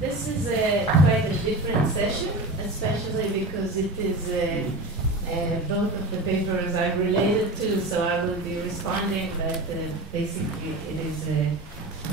This is quite a different session, especially because it is both of the papers are related to, so I will be responding, but basically it is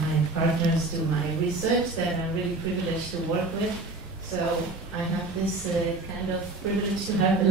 my partners to my research that I'm really privileged to work with. So I have this kind of privilege to have a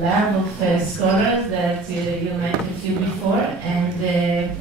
lab of scholars that you met a few before, and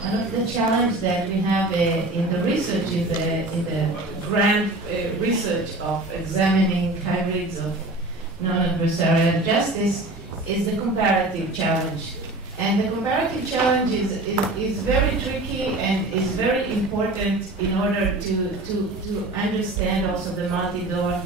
one of the challenges that we have in the research, in the grand research of examining hybrids of non-adversarial justice, is the comparative challenge. And the comparative challenge is very tricky and is very important in order to understand also the multi-door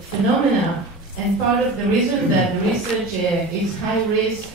phenomena. And part of the reason that the research is high risk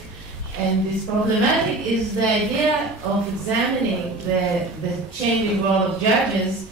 and is problematic is the idea of examining the changing role of judges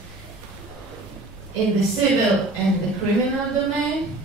in the civil and the criminal domain,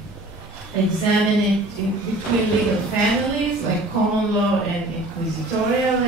examine it between legal families like common law and inquisitorial,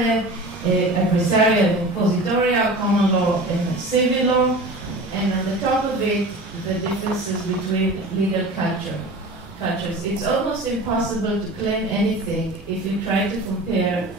adversarial and inquisitorial, common law and civil law, and on the top of it, the differences between legal cultures. It's almost impossible to claim anything if you try to compare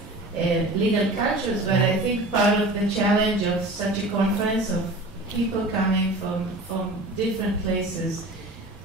legal cultures, but I think part of the challenge of such a conference of people coming from different places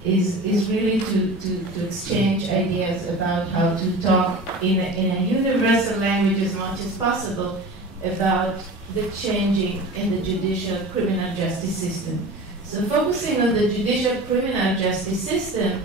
is really to exchange ideas about how to talk in a universal language as much as possible about the changing in the judicial criminal justice system. So focusing on the judicial criminal justice system,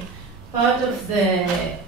part of the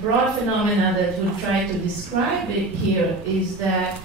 broad phenomena that we'll try to describe it here is that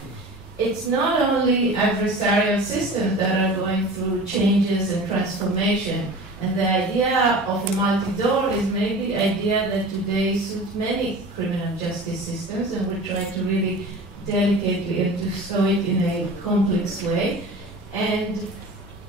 it's not only adversarial systems that are going through changes and transformation, and the idea of a multi-door is maybe the idea that today suits many criminal justice systems, and we'll try to really delicately and to show it in a complex way. And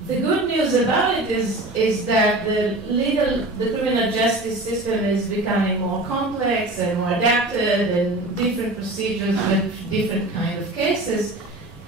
the good news about it is that the criminal justice system is becoming more complex and more adapted, and different procedures with different kind of cases.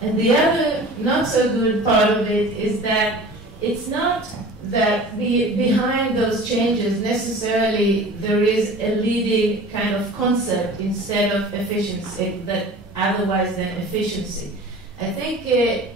And the other not so good part of it is that it's not that behind those changes necessarily there is a leading kind of concept instead of efficiency, that otherwise than efficiency. I think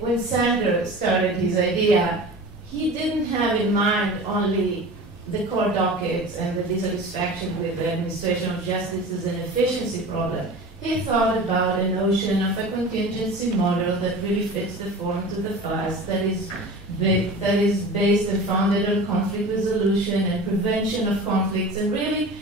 when Sander started his idea, he didn't have in mind only the court dockets and the dissatisfaction with the administration of justice as an efficiency problem. He thought about a notion of a contingency model that really fits the form to the fast, that is based and founded on conflict resolution and prevention of conflicts, and really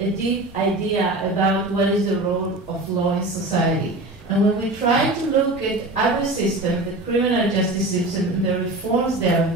a deep idea about what is the role of law in society. And when we try to look at other systems, the criminal justice system, the reforms they are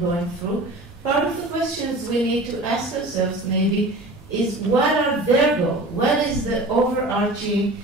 going through, part of the questions we need to ask ourselves maybe is what are their goals? What is the overarching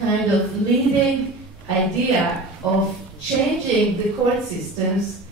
kind of leading idea of changing the court systems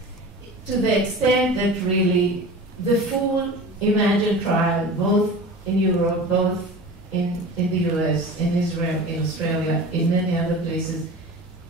to the extent that really the full imagined trial, both in Europe, both in the US, in Israel, in Australia, in many other places,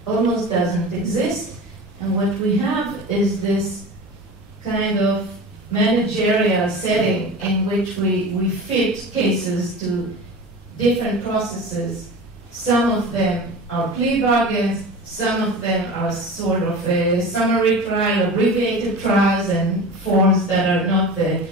almost doesn't exist. And what we have is this kind of managerial setting in which we fit cases to different processes. Some of them are plea bargains, some of them are sort of a summary trial, abbreviated trials, and forms that are not the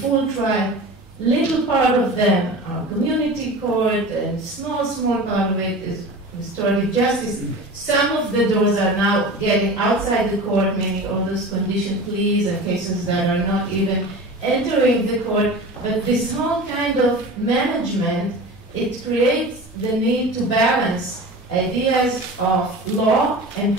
full trial. Little part of them are community court, and small part of it is restorative justice. Some of the doors are now getting outside the court, meaning all those conditioned pleas and cases that are not even entering the court. But this whole kind of management, it creates the need to balance ideas of law and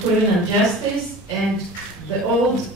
criminal justice and the old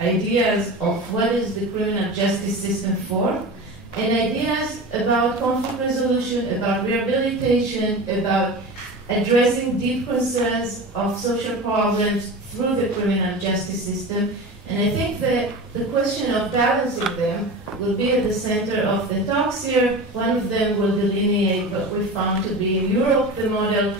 ideas of what is the criminal justice system for, and ideas about conflict resolution, about rehabilitation, about addressing deep concerns of social problems through the criminal justice system. And I think that the question of balancing them will be at the center of the talks here. One of them will delineate what we found to be in Europe the model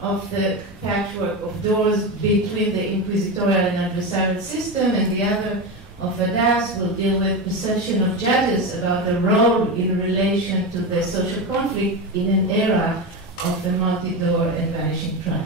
of the patchwork of doors between the inquisitorial and adversarial system, and the other of Hadas will deal with perception of judges about their role in relation to the social conflict in an era of the multi-door and vanishing trial.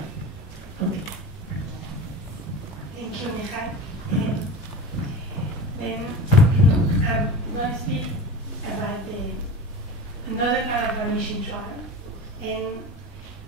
Okay. Thank you, Michal. I'm going to speak about another kind of vanishing trial. And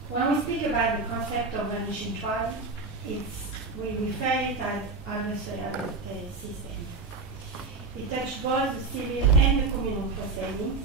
when we speak about the concept of vanishing trial, we refer it as adversarial system. It touches both the civil and the criminal proceedings.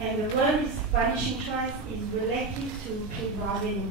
And the word is vanishing trials is related to plea bargaining.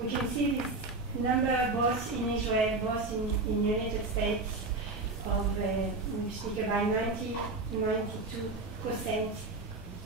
We can see this number both in Israel, both in the United States, we speak about 92%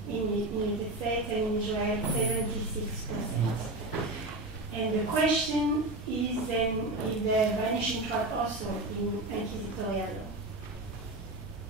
in the United States, and in Israel 76%. And the question is then, is the vanishing trial also in inquisitorial law?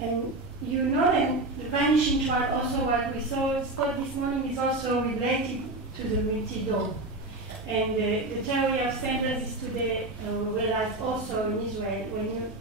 And you know that the vanishing trial also, what we saw this morning, is also related to the multi-door. And the theory of sentence is today realized also in Israel when you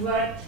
wrote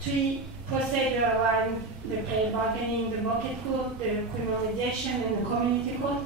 three procedures around the plea bargaining, the market court, the criminal mediation, and the community court.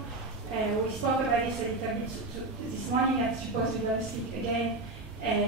We spoke about this a little bit this morning. I suppose we will speak again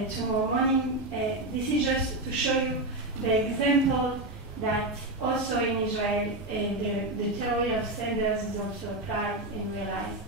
tomorrow morning. This is just to show you the example that also in Israel the theory of standards is also applied and realized.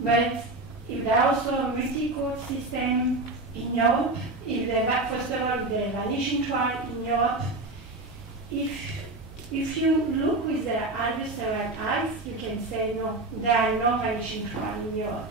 But if there are also a multi-court system in Europe, first of all, the vanishing trial in Europe, if you look with the adversarial eyes, you can say no, there are no vanishing trials in Europe.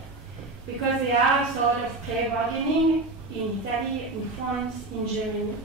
Because there are sort of plea bargaining in Italy, in France, in Germany.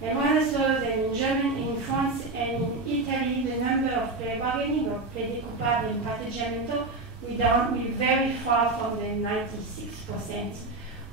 And when I saw them in Germany, in France, and in Italy, the number of plea bargaining or plaider coupable and patteggiamento, we're very far from the 96%.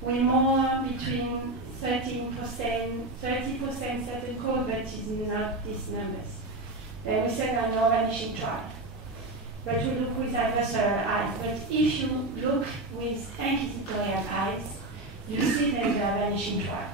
We're more between 13%, 30% certain court, but it's not these numbers. Then we said no vanishing trial. But we look with adversarial eyes. But if you look with inquisitorial eyes, you see that they are vanishing trial.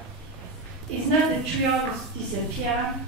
It's not the trials disappear,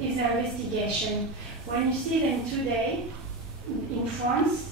it's an investigation. When you see them today in France,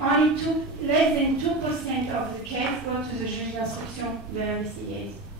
only less than 2% of the case go to the juge d'instruction, the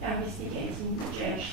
investigating judge.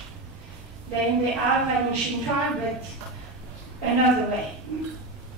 Then they are vanishing trial, but another way.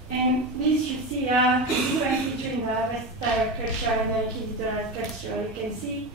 And this you see are the difference between the adversarial culture and the inquisitorial culture. You can see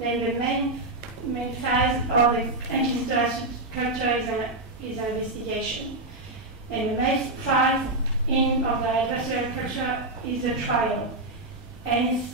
that the main phase of the inquisitorial culture is an investigation. And the main phase of the adversarial culture is a trial. And it's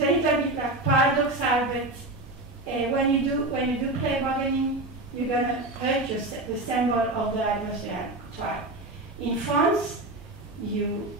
a little bit like paradoxal, but when you do plea bargaining, you're going to hurt the symbol of the adversarial trial. In France, you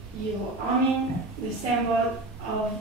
arming the symbol of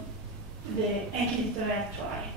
the inquisitorial trial,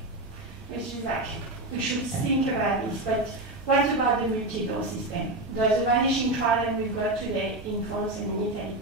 which is like, we should think about this. But what about the multi-door system? There's a vanishing trial that we've got today in France and in Italy.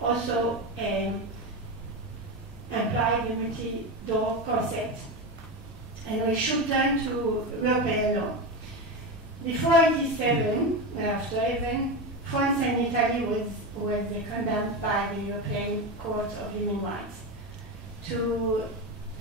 Also apply the multi-door concept. And we should turn to European law. Before 1987, after even, France and Italy was condemned by the European Court of Human Rights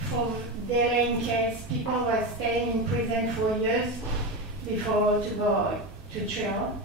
for delaying case. People were staying in prison for years before to go to trial.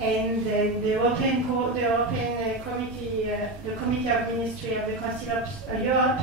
And the European Court, the European Committee, the Committee of Ministry of the Council of Europe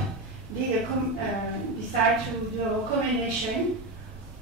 decided to do a recommendation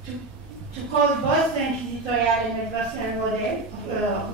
to call both the inquisitorial and adversarial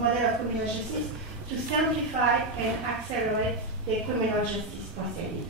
model of criminal justice to simplify and accelerate the criminal justice proceeding.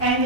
And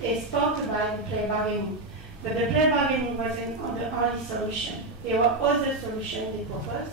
they spoke about the plea bargaining, but the plea bargaining wasn't the only solution. There were other solutions they proposed: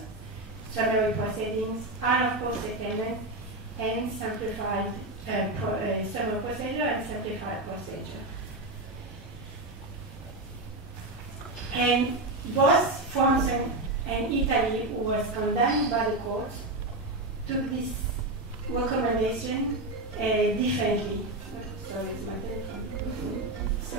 summary proceedings, out-of-court settlement, and simplified summary procedure and simplified procedure. And both France and Italy, who was condemned by the court, took this recommendation differently. Sorry, it's my telephone.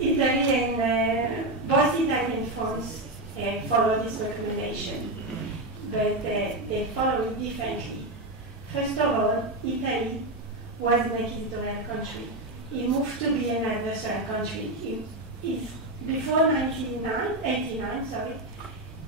Italy and both Italy and France follow this recommendation, but they follow it differently. First of all, Italy was an inquisitorial country. It moved to be an adversarial country. Before 1989,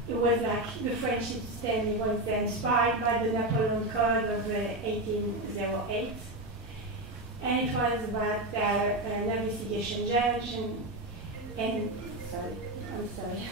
it was like the French system. It was inspired by the Napoleon Code of 1808. And it was about an investigation judge and sorry, I'm sorry.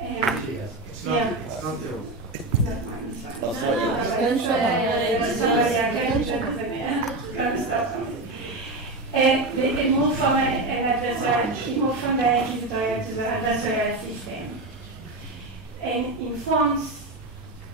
It's not yours. Not mine, sorry. It moved from the inquisitorial to the adversarial system. And in France,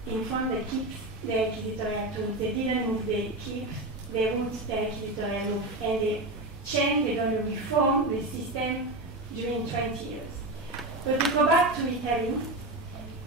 they keep the inquisitorial tools. They didn't move, they moved the inquisitorial loop. And they're going to reform the system during 20 years. But to go back to Italy,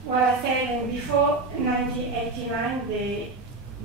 what I said, and before 1989, they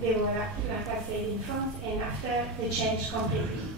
were, like I said, in France, and after they changed completely.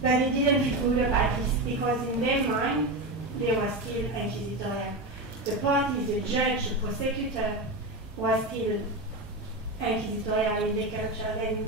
But they didn't feel good about this because in their mind, they were still inquisitorial. The parties, the judge, the prosecutor, was still inquisitorial in the culture. Then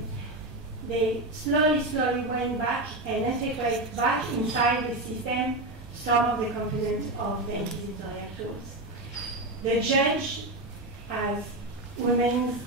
they slowly went back and integrated back inside the system some of the components of the inquisitorial tools. The judge, as women,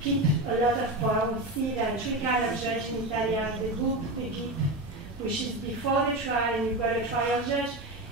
keep a lot of power. We see that three kinds of judge in Italy are the group, the keep, which is before the trial, and you've got a trial judge,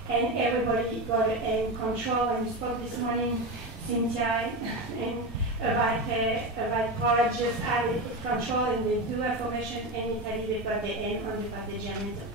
and everybody got in control. And we spoke this morning, Cynthia, and about power just added control, and they do information in Italy, they've got the end on the parteggiamento.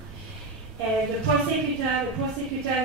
The prosecutor,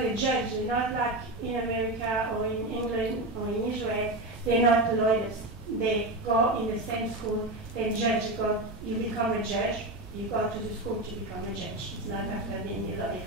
the judge, they're not like in America or in England or in Israel, they're not lawyers. They go in the same school, they judge, you become a judge, you go to the school to become a judge. It's not after being a lawyer.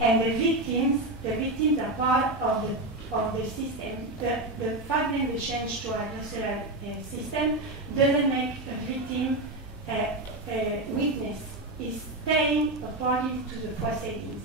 And the victims are part of the system. The fact that they change to adversarial system doesn't make a victim a witness. Is staying a party to the proceedings.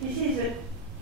This is a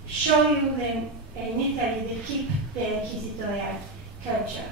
show you them in Italy they keep the inquisitorial culture.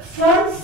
France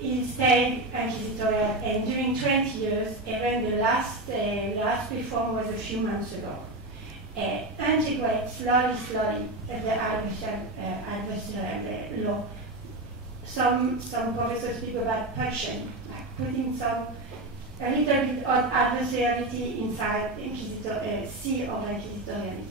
is staying inquisitorial, and during 20 years, even the last reform was a few months ago. Integrate slowly the adversarial law. Some professors speak about pulsion, like putting a little bit of adversariality inside sea of inquisitoriality.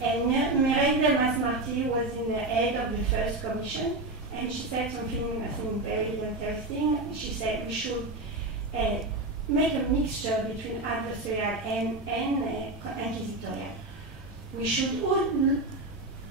And Mireille Delmas-Marty was in the head of the first commission, and she said something I think very interesting. She said we should make a mixture between adversarial and inquisitorial. We should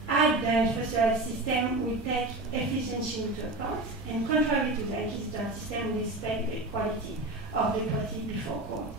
add the adversarial system, we take efficiency into account, and contrary to the inquisitorial system, we respect the quality of the party before court.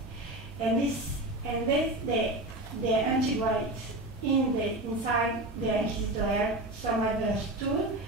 And they integrate inside the inquisitorial some adverse tool.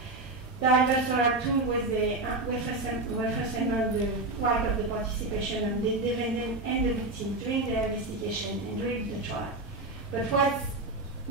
The adversarial tool was the reference the right of the participation of the defendant and the victim during the investigation and during the trial. But what's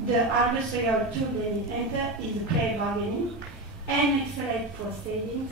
the adversarial tool that it entered is the plea bargaining and accelerated proceedings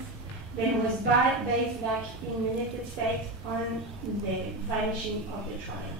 that was based like in the United States on the vanishing of the trial.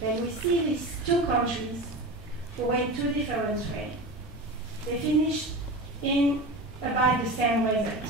Then we see these two countries who went two different ways. They finished in about the same result.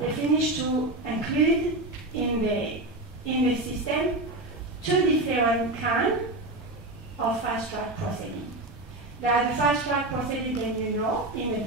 They finished to include in the system two different kinds of fast-track proceeding. There are the fast-track proceeding that you know in the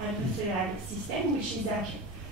adversarial system, which is like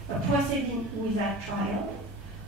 a proceeding without trial.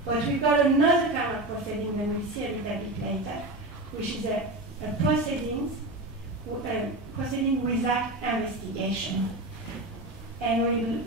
But we've got another kind of proceeding that we'll see a little bit later, which is a proceeding without investigation. And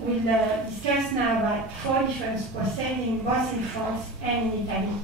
we'll discuss now about four different proceedings, both in France and in Italy,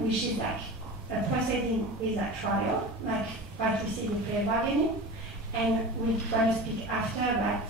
which is like a proceeding without trial, like what we see in plea bargaining, and we're going to speak after about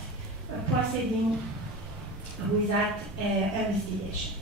proceeding without investigation.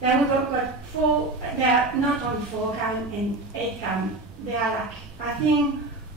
Then we've got four, there are not only 4 counts and 8 counts, they are like, I think,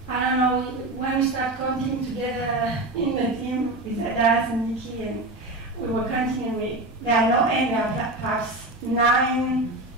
I don't know, when we start counting together in the team with Hadas and Michal, and we were counting, and there are no end, there are perhaps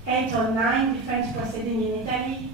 8 or 9 different proceedings in Italy,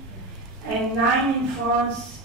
and 9 in France,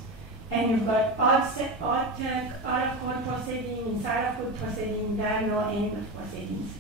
and you've got out of court proceedings, inside of court proceedings, there are no end of proceedings.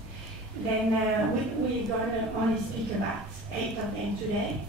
Then we're going to only speak about 8 of them today.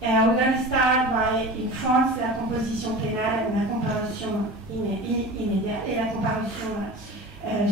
We're going to start by, in France, la composition pénale, la comparution immédiate et la comparution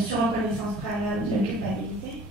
sur reconnaissance préalable de culpabilité.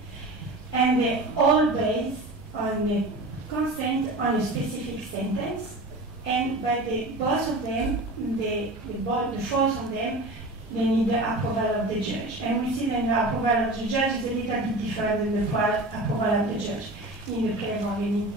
And they're all based on the consent on a specific sentence, but both of them, the 4 of them, they need the approval of the judge. And we see that the approval of the judge is a little bit different than the approval of the judge in the plea bargaining.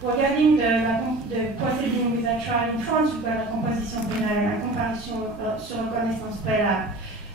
Regarding the proceeding with a trial in France, we've got la composition pénale, la comparution sur reconnaissance préalable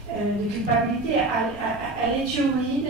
de culpabilité. I'll let you read.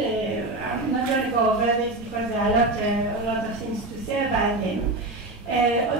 I'm not going to go over this because there are a lot of things to say about them.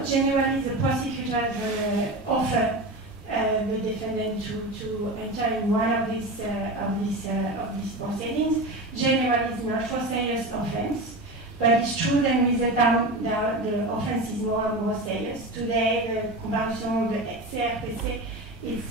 Generally, the prosecutors offer the defendant to enter in one of these proceedings. Generally, it's not for serious offense, but it's true that with the time the offense is more and more serious. Today, the comparution, the CRPC, it's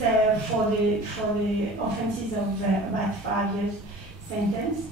for the offenses of about 5 years sentence.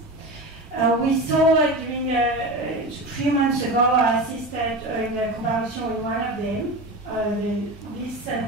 We saw during a few months ago, I assisted in the comparution in one of them.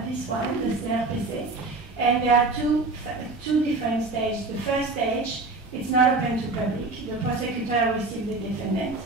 This one, the CRPC, and there are two different stages. The first stage, it's not open to public. The prosecutor receives the defendant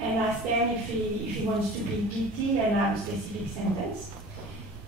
and asks him if he wants to plead guilty and have a specific sentence.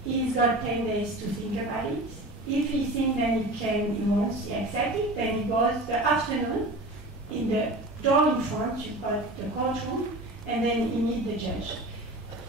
He's got 10 days to think about it. If he thinks that he accepts it, then he goes the afternoon in the door in front, you've got the courtroom, and then he meets the judge.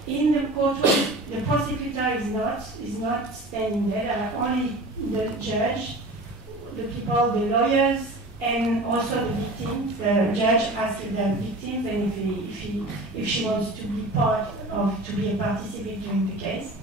In the courtroom, the prosecutor is not standing there. There are only the judge, the people, the lawyers, and also the victims. The judge asks the victims and if she wants to be to be a participant during the case.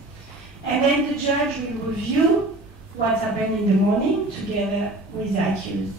And then the judge will review what's happened in the morning together with the accused.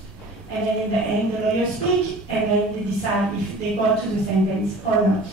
And then in the end, the lawyers speak, and then they decide if they go to the sentence or not.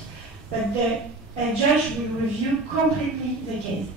But a judge will review completely the case.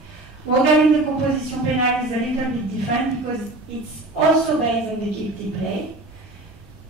Regarding the composition pénale is a little bit different because it's also based on the guilty plea.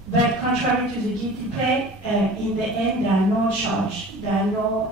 But contrary to the guilty plea, in the end there are no charge, there are no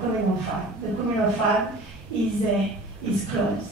criminal file. The criminal file is closed.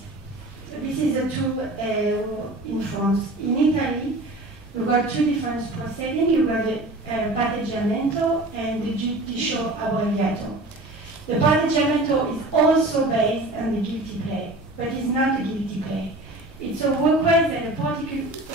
So this is the two in France. In Italy, we've got 2 different proceedings. You've got the patteggiamento and the judicial abbreviato. The patteggiamento is also based on the guilty plea, but it's not a guilty plea. It's a request that a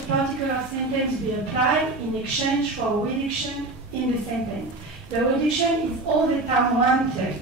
particular sentence be applied in exchange for a reduction in the sentence. The reduction is all the time 1/3.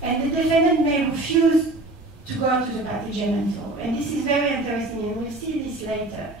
And the defendant may refuse to go to the patteggiamento. And this is very interesting, and we'll see this later.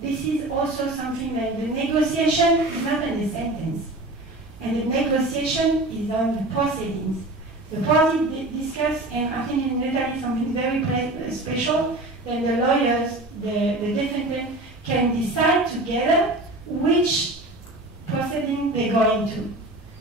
This is also something that the negotiation is not in the sentence, and the negotiation is on the proceedings. The parties discuss, and I think in Italy something very special, then the lawyers, the defendant, can decide together which proceeding they go into.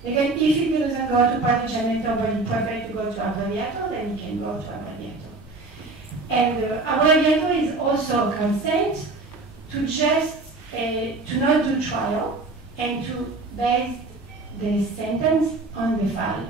Again, if he doesn't go to patteggiamento but he prefers to go to abbreviato, then he can go to abbreviato. And abbreviato is also a consent to just to not do trial and to base the sentence on the file.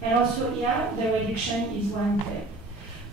And also here, the reduction is 1/3.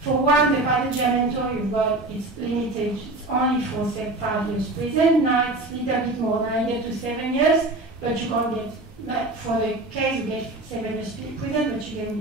For one, the patteggiamento you've got, it's limited, it's only for 5 years prison. Now it's a little bit more, 9 years to 7 years, but you can't get, for the case you get 7 years prison, but you get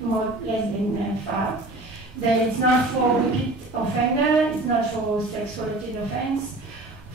more, less than 5. Then it's not for repeat offender, it's not for sex-related offense.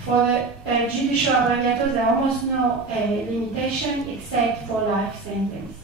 For the judicial abbreviato, there are almost no limitation except for life sentence.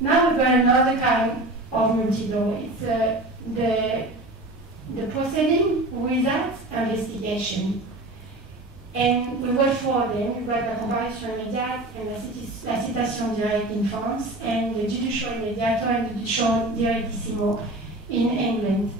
Now we've got another kind of multi-law. It's the proceeding without investigation. And we work for them. We've got the Comparative immédiate and la citation directe in France, and the Judicial immediato and the Judicial direttissimo in England.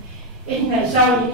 In Italy.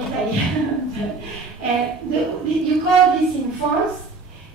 You call this in France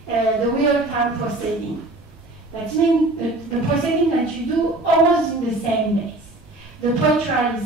the real-time proceeding. That means the proceeding that you do almost in the same days. The pre-trial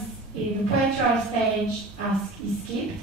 stage is skipped,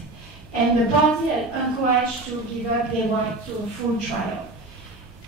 and the party are encouraged to give up their right to a full trial.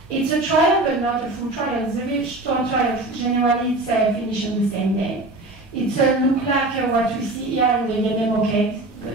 It's a trial, but not a full trial. It's a very short trial. Generally, it's finished on the same day. It's look like what we see here in the Yemen case, the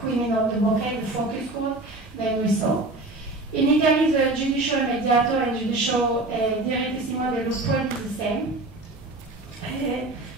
criminal, the moquette, the focus court, then we saw. In Italy, the judicial mediator and judicial direttissimo, they look pretty the same.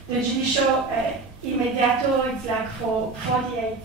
The judicial immediato, it's like for 48.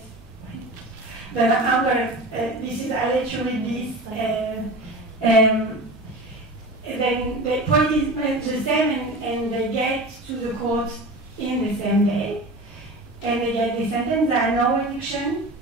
Then this is, I'll let you read this. Then they put it the same and they get to the court in the same day. And they get the sentence, there are no eviction.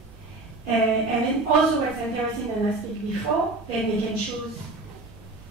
And then also what's interesting, and I speak before, then they can choose,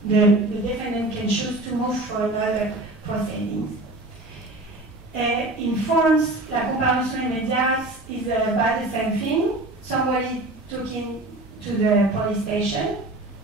the defendant can choose to move for another proceedings. In France, la comparution immédiate is about the same thing. Somebody took him to the police station.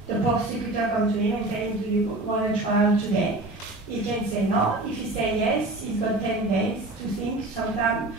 The prosecutor comes to him and tells him, do you want a trial today? He can say no. If he says yes, he's got 10 days to think. Sometimes,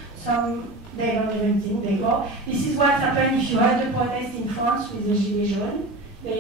they don't even think, they go. This is what happened if you had a protest in France with the Gilets jaunes.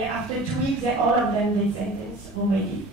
After 2 weeks, all of them, they sentenced already.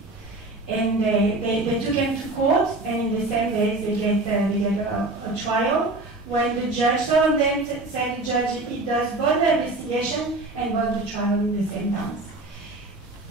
And they took him to court, and in the same days, they get a trial. When the judge, some of them said the judge, it does both the investigation and both the trial in the same time.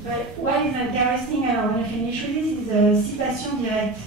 But what is interesting, and I want to finish with this, is a citation directe.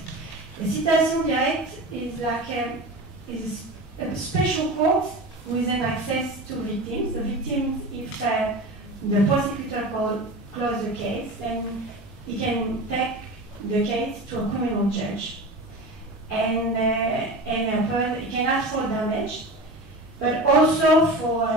The citation directe is like a special court with an access to victims. The victims, if the prosecutor close the case, then he can take the case to a criminal judge. And he can ask for damage, but also for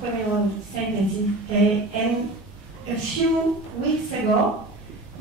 criminal sentencing. And a few weeks ago,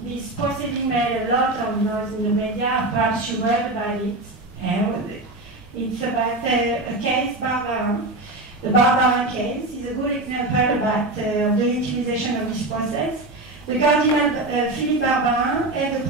this proceeding made a lot of noise in the media. Perhaps you heard about it. It's about a case, Bar-Ilan. The Bar-Ilan case is a good example about the utilization of this process. The Cardinal Philippe Bar-Ilan had the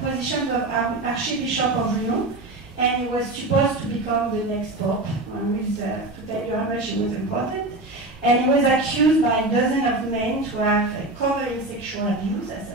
position of Archbishop of Lyon, and he was supposed to become the next pope. To tell you how much he was important. And he was accused by a dozen of men to have covering sexual abuse, as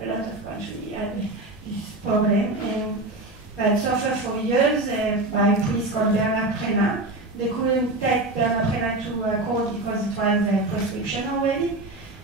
a lot of countries had this problem, and that suffered for years by a priest called Bar-Ilan. They couldn't take Bar-Ilan to court because it was a prescription already,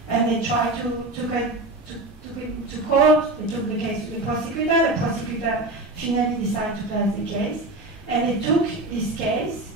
and they tried to court. They took the case to the prosecutor finally decided to pass the case, and they took this case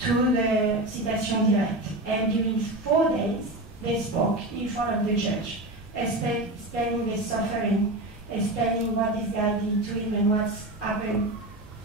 to the citation directe. And during 4 days, they spoke in front of the judge, explaining their suffering, explaining what this guy did to him and what's happened.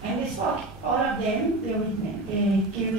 And they spoke, all of them, they witness. They give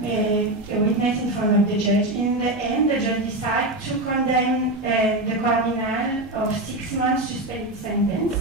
the witness in front of the judge. In the end, the judge decided to condemn the cardinal of 6 months suspended sentence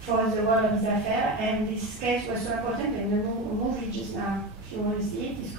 for the whole of his affair, and this case was so important, and the movie just now, if you want to see it, it's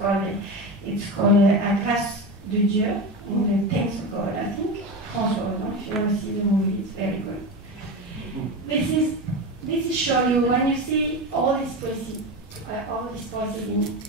called À grâce de Dieu, in the Thanks of God, I think. François, if you want to see the movie, it's very good. This is show you when you see all this proceeding,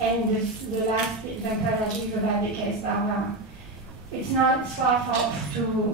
and the last example I give about the case Bar-Ilan, it's not far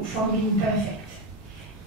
from being perfect.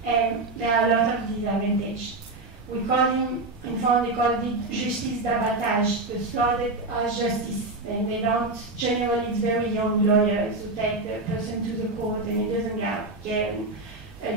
And there are a lot of disadvantages. We call him, in France, they call it justice d'abattage, the slaughtered as justice. And they don't, generally it's very young lawyers who take the person to the court and it doesn't get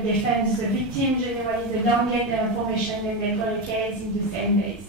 defense the victim. Generally they don't get the information and they call a case in the same days.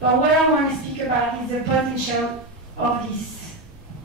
But what I want to speak about is the potential of this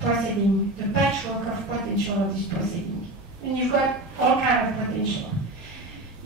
proceeding, the patchwork of potential of this proceeding. And you've got all kinds of potential.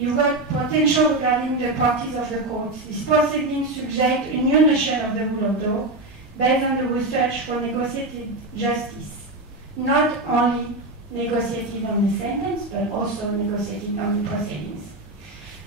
You've got potential regarding the parties of the court. These proceedings suggest a new notion of the rule of law based on the research for negotiated justice, not only negotiated on the sentence, but also negotiated on the proceedings.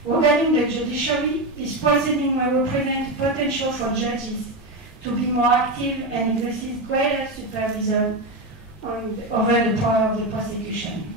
Regarding the judiciary, this proceeding will represent potential for judges to be more active and exercise greater supervision over the power of the prosecution.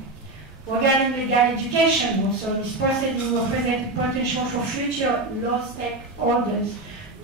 Regarding legal education, also, this proceeding will present potential for future law stakeholders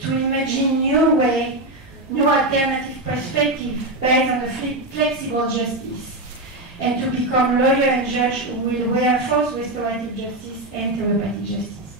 to imagine new alternative perspective based on a flexible justice, and to become lawyer and judge who will reinforce restorative justice and therapeutic justice.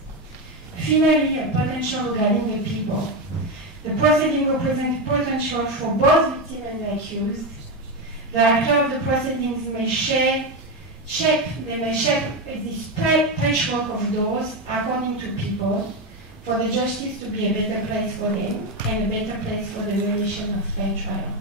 Finally, a potential regarding the people. The proceeding represents potential for both victim and the accused. The actor of the proceedings may shape this patchwork of doors according to people, for the justice to be a better place for them and a better place for the relation of fair trial.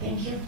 Thank you.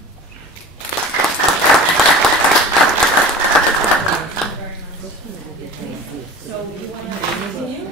So you want to continue?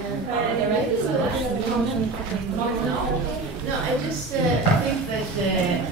No, I just think that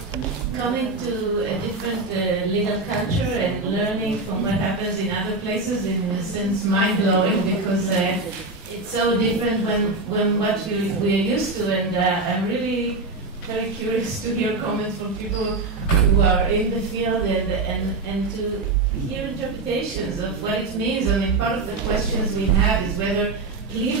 coming to a different legal culture and learning from what happens in other places is in a sense mind-blowing, because it's so different when what we're used to, and I'm really very curious to hear comments from people who are in the field and to hear interpretations of what it means. I mean, part of the questions we have is whether plea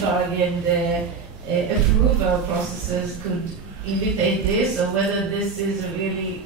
bargain approval processes could imitate this, or whether this is a really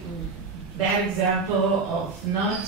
bad example of not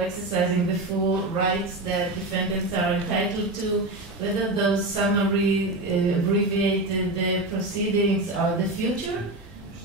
exercising the full rights that defendants are entitled to, whether those summary abbreviated proceedings are the future,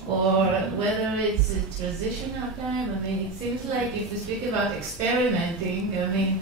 or whether it's a transitional time. I mean, it seems like if we speak about experimenting, I mean,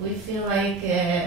we feel like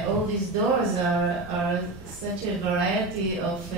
all these doors are such a variety of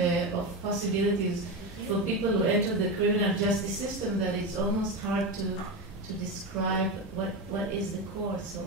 possibilities for people who enter the criminal justice system that it's almost hard to describe what is the core. So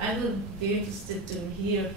I would be interested to hear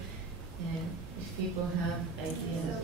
if people have ideas.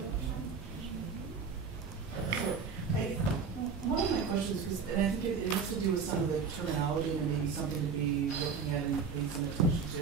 One of my questions, and I think it has to do with some of the terminology and maybe something to be looking at and paying some attention to.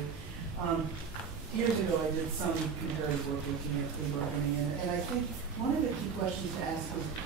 Years ago, I did some comparative work looking at plea bargaining, and I think one of the key questions to ask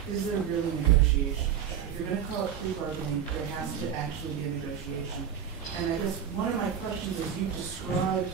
is there really negotiation? If you're going to call it plea bargaining, there has to actually be a negotiation. And I guess one of my questions is, you described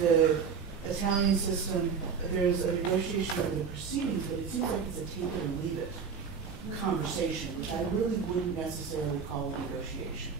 the Italian system, there's a negotiation over the proceedings, but it seems like it's a take it or leave it conversation, which I really wouldn't necessarily call a negotiation,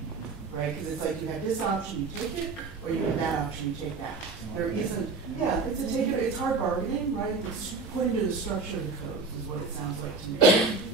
right? Because it's like you have this option, you take it, or you have that option, you take that. There isn't, it's a take it, it's hard bargaining, right? It's put into the structure of the codes is what it sounds like to me.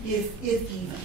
If even.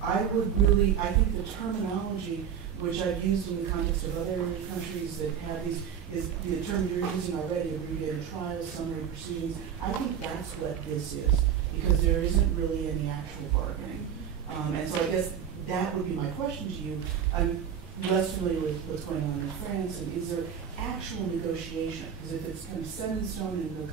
I think the terminology, which I've used in the context of other countries that have these, is the term you're using already, abbreviated trials, summary proceedings. I think that's what this is, because there isn't really any actual bargaining. And so I guess that would be my question to you. I'm less familiar with what's going on in France, and is there actual negotiation? Because if it's kind of set in stone in the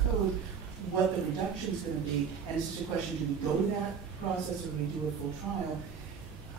code, what the reduction is going to be, and it's just a question, do we go to that process or do we do a full trial?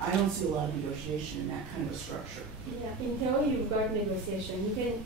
I don't see a lot of negotiation in that kind of a structure. Yeah, in theory, you've got negotiation. The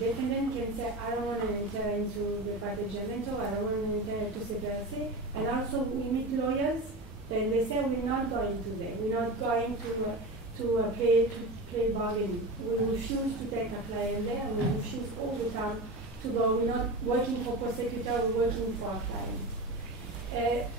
defendant can say, I don't want to enter into the patteggiamento, I don't want to enter into separate. And also, we meet lawyers, then they say, we're not going to there. We're not going to play bargaining. We refuse to take a client there, and we refuse all the time to go. We're not working for prosecutor, we're working for our client.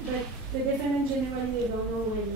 But the defendant generally, they don't know when.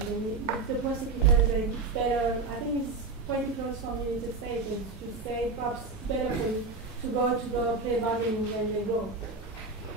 If the prosecutor is better, I think it's quite close for me to say it, to say perhaps better for you to go play bargaining when they go.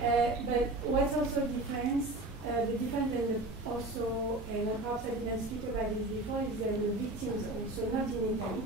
But what's also different, the difference and also, and perhaps I didn't speak about this before, is that the victims also, not in Italy,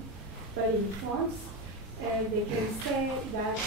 but in France, they can say that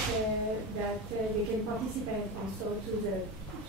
they can participate also to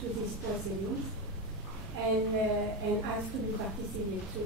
these proceedings and ask to be participated to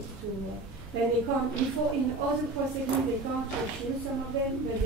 Then they come, before in other proceedings, they come to refuse some of them, but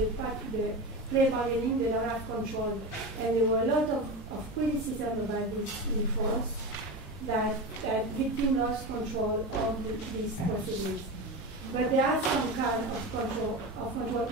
the plea bargaining, they don't have control. And there were a lot of criticism about this reforms, that victims lost control of these proceedings. But there are some kind of control.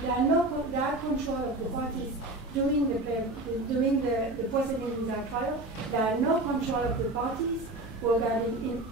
There are control of the parties during the proceedings without trial. There are no control of the parties regarding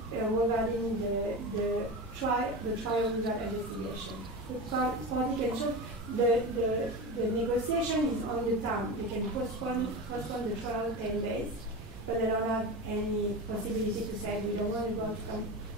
the trial without investigation. The negotiation is on the time. They can postpone the trial 10 days, but they don't have any possibility to say we don't want to go to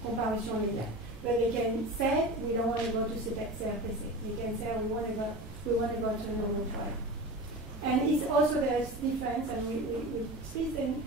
comparution immédiate. But they can say we don't want to go to CRPC. They can say we want to go to a normal trial. And it's also there's difference, and we speak. And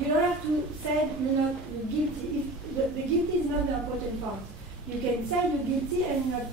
you don't have to say you're guilty. If the guilty is not the important part. You can say you're guilty and not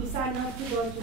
decide not to go to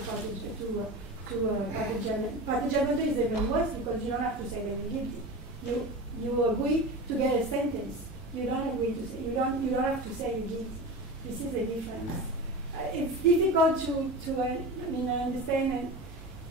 pathogen is even worse because you don't have to say that you're guilty. You agree to get a sentence. You don't agree to say you don't have to say you're guilty. This is the difference. It's difficult to understand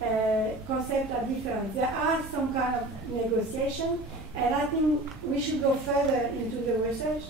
and concepts are different. There are some kind of negotiation, and I think we should go further into the research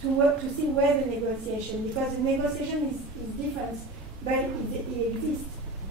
to work to see where the negotiation, because the negotiation is different, but it exists.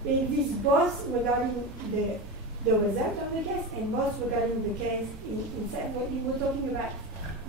It exists both regarding the result of the case and both regarding the case itself. What we were talking about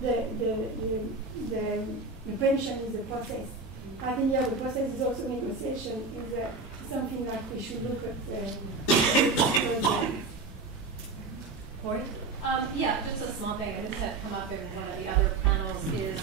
the pension is a process. I think the process is also negotiation. Is something that we should look at. Corey? Yeah, just a small thing. I just had come up in one of the other panels is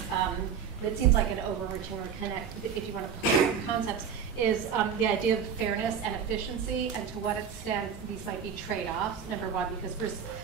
that seems like an overreaching or connect, if you want to pull out concepts, is the idea of fairness and efficiency and to what extent these might be trade-offs, number one, because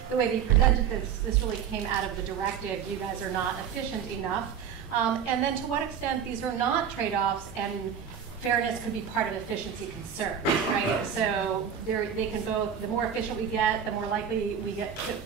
the way that you presented this really came out of the directive, you guys are not efficient enough. And then to what extent these are not trade-offs and fairness could be part of efficiency concerns, right? So they can both, the more efficient we get, the more likely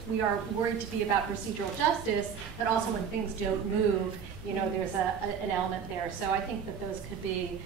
we are worried to be about procedural justice, but also when things don't move, there's an element there. So I think that those could be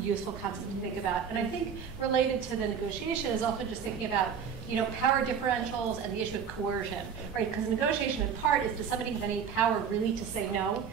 useful concepts to think about. And I think related to the negotiation is also just thinking about power differentials and the issue of coercion, right? Because negotiation in part is, does somebody have any power really to say no,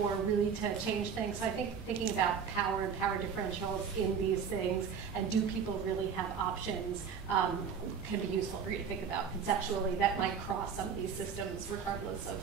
or really to change things? So I think thinking about power and power differentials in these things, and do people really have options, can be useful for you to think about conceptually that might cross some of these systems regardless of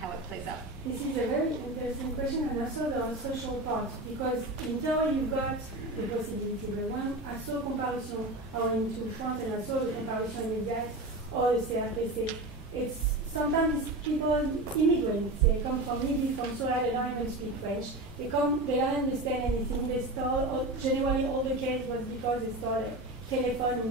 how it plays out. This is a very interesting question, and also the social part, because in theory you've got the possibility, but when I saw comparison into France and I saw the comparison with that or the CRPC, it's sometimes people, immigrants, they come from Libya, from Somalia, they don't even speak French. They don't understand anything. They stole, generally all the case was because they stole a telephone in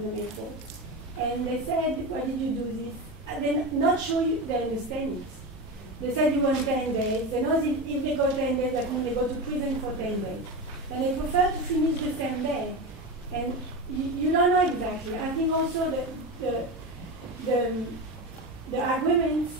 the metro. And they said, why did you do this? And they're not sure they understand it. They said you want 10 days. They know if they go 10 days, that means they go to prison for 10 days. And they prefer to finish the same day. And you don't know exactly. I think also the agreement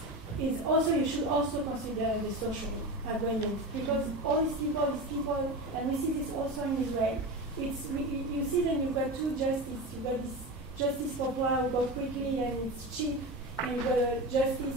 is also, you should also consider the social agreement, because all these people, and we see this also in Israel. You see that you've got two justice. You've got this justice popular who go quickly and it's cheap, and you've got justice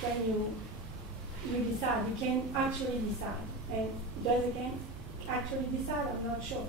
when you decide. You can actually decide. And does it can actually decide? I'm not sure.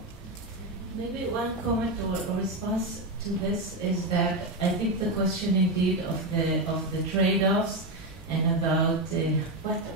Maybe one comment or response to this is that I think the question indeed of the trade-offs and about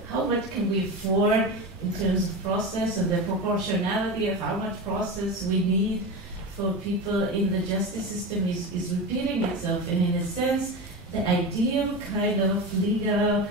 how much can we afford in terms of process and the proportionality of how much process we need for people in the justice system is repeating itself. And in a sense, the ideal kind of legal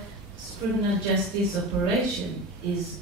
criminal justice operation is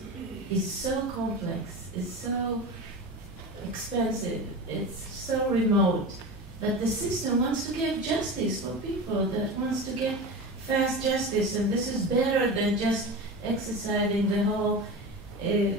so complex, is so expensive, it's so remote, that the system wants to give justice for people, that wants to get fast justice, and this is better than just exercising the whole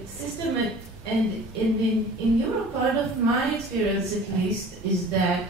system. And in Europe, part of my experience at least is that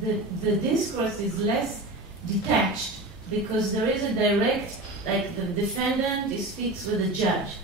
the discourse is less detached, because there is a direct, like the defendant speaks with the judge,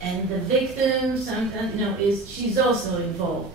and the victim sometimes, she's also involved.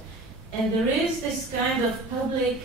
And there is this kind of public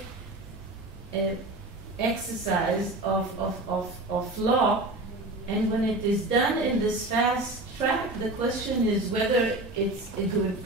exercise of law, and when it is done in this fast track, the question is whether it's a good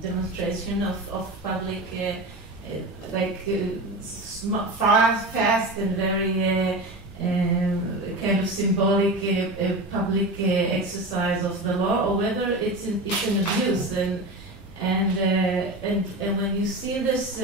demonstration of public, fast and very kind of symbolic public exercise of the law, or whether it's an abuse. And when you see this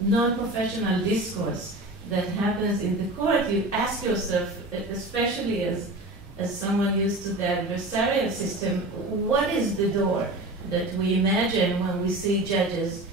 non-professional discourse that happens in the court, you ask yourself, especially as someone used to the adversarial system, what is the door that we imagine when we see judges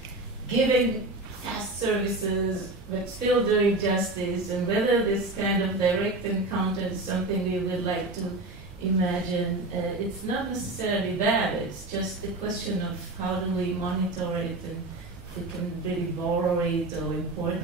giving fast services but still doing justice, and whether this kind of direct encounter is something we would like to imagine. It's not necessarily bad, it's just a question of how do we monitor it and if we can really borrow it or import it.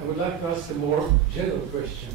I would like to ask a more general question.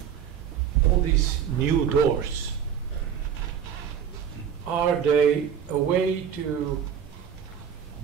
All these new doors, are they a way to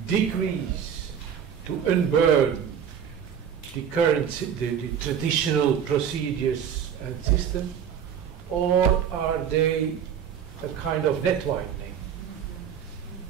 decrease, to unburden the current, the traditional procedures and system, or are they a kind of net widening?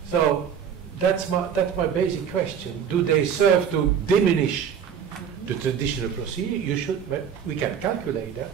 So that's my basic question. Do they serve to diminish the traditional procedure? We can calculate that.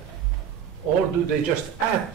Or do they just add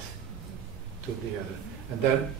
to the other? And then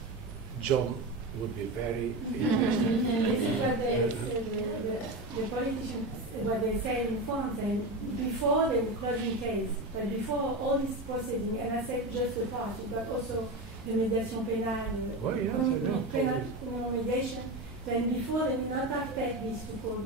John would be very interested. And this is what the politicians, what they say in France, and before the closing case, but before all this proceeding, and I said just the party, but also the mediation penal, penal mediation, then before they will not have taken this to court.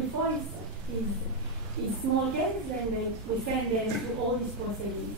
Before it's small case, then we send them to all these proceedings.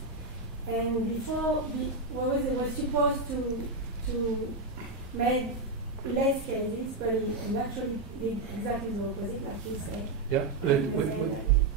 And before, they were supposed to make less cases, but it actually did exactly the opposite, like you said. Yeah,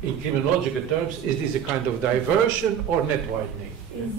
in criminological terms, is this a kind of diversion or net widening? This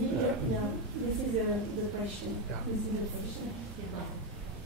is the question. Yeah. This is the question.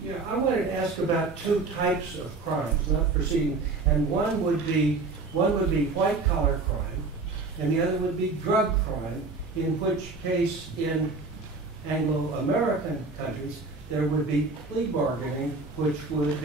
Yeah, I wanted to ask about two types of crimes, not proceeding, and one would be white-collar crime, and the other would be drug crime, in which case in Anglo-American countries there would be plea bargaining, which would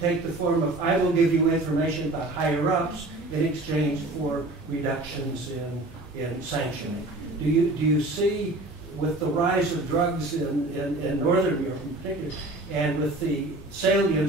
take the form of, I will give you information about higher-ups in exchange for reductions in sanctioning. Do you see, with the rise of drugs in Northern Europe in particular, and with the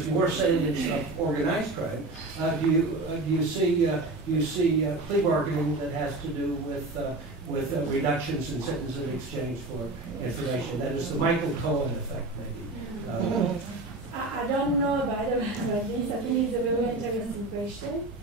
more salience of organized crime, do you see plea bargaining that has to do with reductions in sentence in exchange for information? That is the Michael Cohen effect, maybe. I don't know about this. I think it's a very interesting question.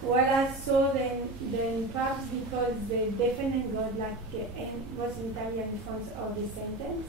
What I saw then perhaps because the defendant got was in Italian in front of the sentence,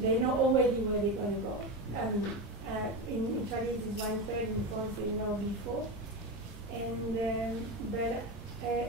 they know already where they're going to go. In Italy it is 1/3, in France they know before. And but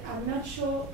I'm not sure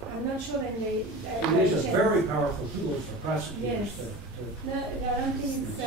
that they. It is a very powerful tool for prosecutors. Yes. No, I don't think it's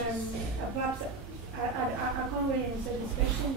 perhaps I can't really answer this question.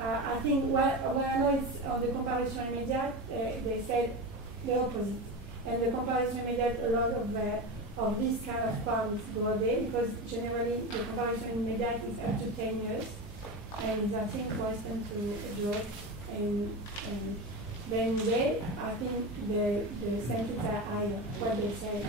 I think what I know is on the comparison immediate, they said the opposite. And the comparison immediate, a lot of these kind of crimes go away because generally the comparison immediate is up to 10 years. And I think Western to drug and then they, I think the sentences are higher, what they say.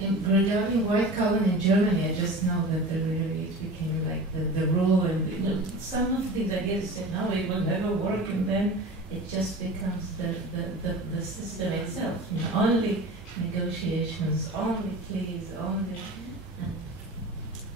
Regarding white collar in Germany, I just know that it became like the rule, and some of these ideas say no, it will never work, and then it just becomes the system itself. Only negotiations, only pleas, only.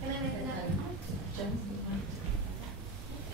Can I make another?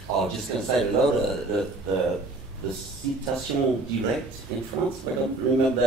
I was just going to say hello to the citation directe in France, I don't remember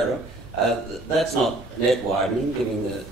that. That's not net widening, giving the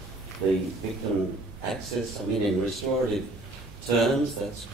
victim access. I mean, in restorative terms, that's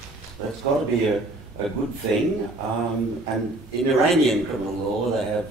got to be a good thing. And in Iranian criminal law, they have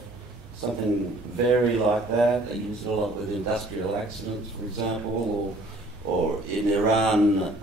something very like that. They use it a lot with industrial accidents, for example, or in Iran,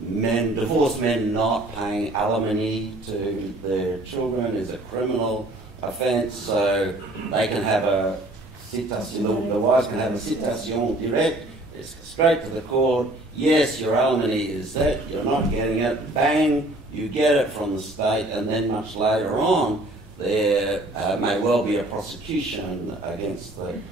divorced men not paying alimony to their children is a criminal offence, so they can have a citation, the wives can have a citation direct, it's straight to the court. Yes, your alimony is that, you're not getting it, bang, you get it from the state, and then much later on, there may well be a prosecution against the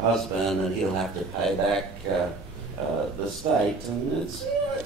husband, and he'll have to pay back the state, and it's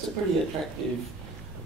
a pretty attractive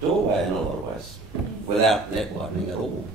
doorway in a lot of ways, without net widening at all.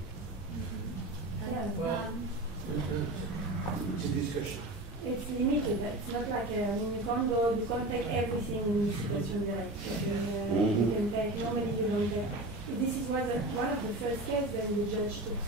Yeah. It's a discussion. It's limited. It's not like you can't take everything in situation direct. You can take, normally you don't take. This was one of the first cases that the judge took.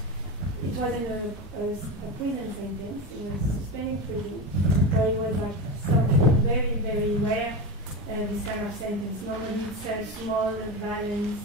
It wasn't a prison sentence, it was suspended prison, but it was like something very, very rare, this kind of sentence. Normally it's a small violence,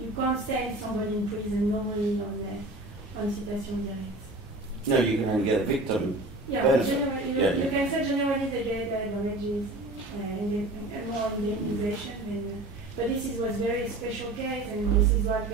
you can't send somebody in prison normally on citation direct. No, you can only get a victim. Yeah, you can say generally they get damages and more indemnization. But this was very special case, and this is what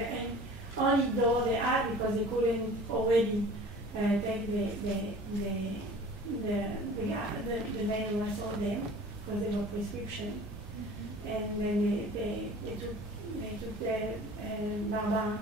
only though they had because they couldn't already take the men who assaulted them because they were prescription, and then they took the Bar-Ilan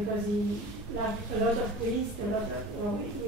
because he like a lot of police, we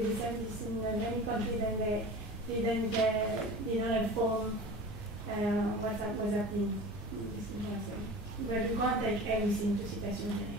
received this in many countries, and they didn't inform what was happening. But you can't take everything to citation direct.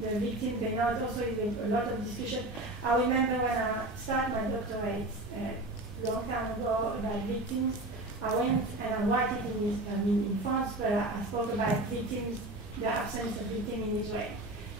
The victim cannot, also a lot of discussion. I remember when I started my doctorate a long time ago about victims, I went and I worked in France, but I spoke about victims, the absence of victim in Israel.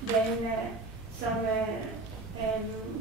Then some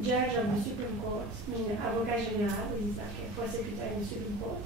judge of the Supreme Court, Avocat General, who is like a prosecutor in the Supreme Court,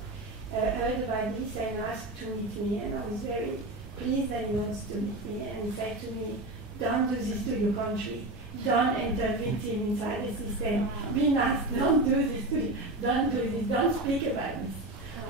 heard about this and asked to meet me, and I was very pleased that he wants to meet me, and he said to me, don't do this to your country. Don't enter victim inside the system. Be nice, don't do this to you. Don't do this, don't speak about this.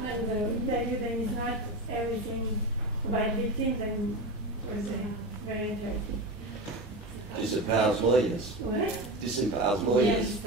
And we tell you that it's not everything about victims, and it was very interesting. Disempowers lawyers. What? Disempowers lawyers.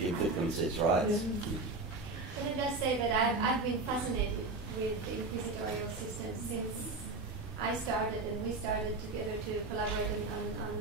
Give victims its rights. Can I just say that I've been fascinated with the inquisitorial system since I started, and we started together to collaborate on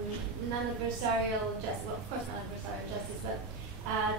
non-adversarial justice, well, of course non-adversarial justice, but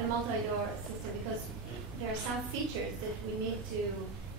the multi-door system, because there are some features that we need to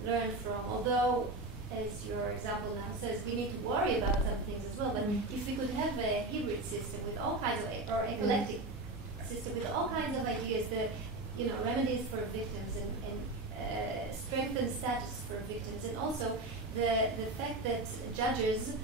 learn from, although, as your example now says, we need to worry about some things as well, but if we could have a hybrid system with all kinds of, or eclectic system with all kinds of ideas that, remedies for victims and strengthen status for victims, and also the fact that judges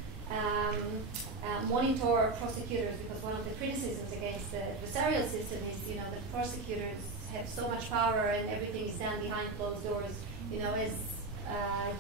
monitor prosecutors, because one of the criticisms against the adversarial system is, that prosecutors have so much power and everything is done behind closed doors, as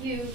you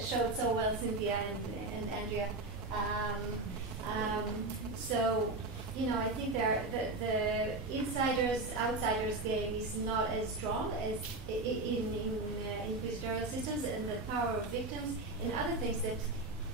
showed so well, Cynthia and Andrea. So, I think the insiders-outsiders game is not as strong as in inquisitorial systems, and the power of victims and other things that,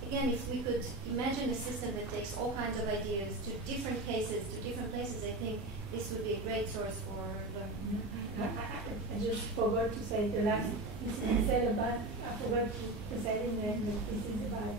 again, if we could imagine a system that takes all kinds of ideas to different cases, to different places, I think this would be a great source for learning. I just forgot to say the last, this is about, I forgot to say in there, but this is about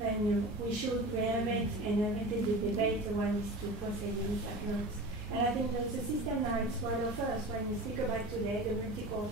then we should reinvent and invented the debate one is to proceedings like notes. And I think that the system now is one of us when we speak about today, the multi-court,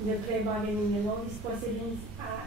the plea bargaining and all these proceedings,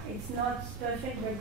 it's not perfect, but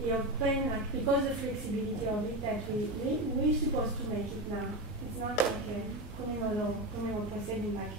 you're playing like, because of the flexibility of it that we're supposed to make it now. It's not like a criminal law, criminal proceeding, like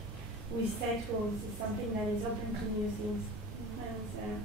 we set rules, it's something that is open to new things. And,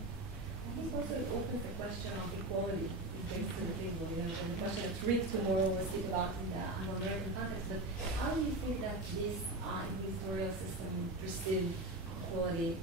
I think also it opens the question of equality in case to the table, and the question that Rick tomorrow will speak about in the Anglo-American context, but how do you think that this inquisitorial system perceives equality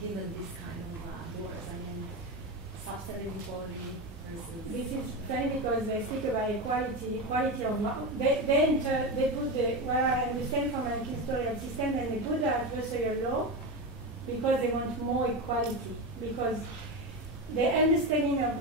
given this kind of doors? I mean, substantive equality versus... This is funny because they speak about equality of they put what I understand from an inquisitorial system, and they put the adversarial law because they want more equality, because the understanding of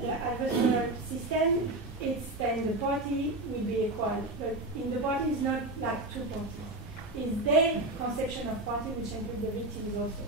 the adversarial system, it's then the party will be equal, but in the party is not like two parties. It's their conception of party which includes the victims also.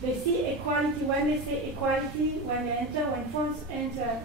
They see equality, when they say equality, when funds enter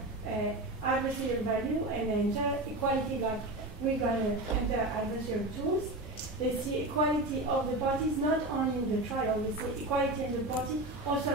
adversarial value and enter equality, like we're going to enter adversarial tools, they see equality of the parties not only in the trial, they see equality in the party also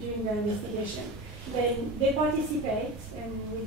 during the investigation. Then they participate, and we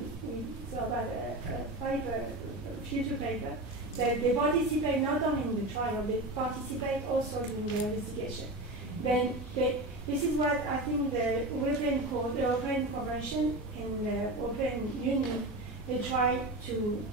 saw about a future paper, that they participate not only in the trial, they participate also during the investigation. Then this is what I think the European Court, the European Convention, and the European Union, they try to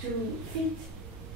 fit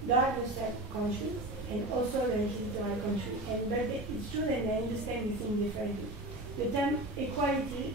the adversarial countries and also the inquisitorial country. But it's true that they understand this thing differently. The term equality,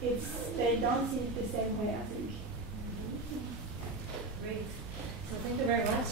they don't see it the same way, I think. Great. So thank you very much.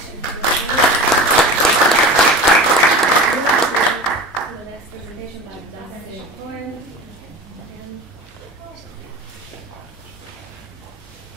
The next presentation by Dr. Cohen.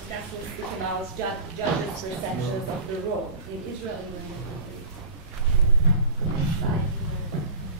That's what we speak about judges' perceptions of the role in Israel and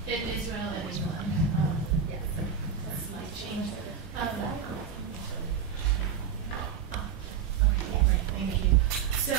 In Israel and England. yes. That's my change. Thank you. So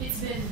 it's been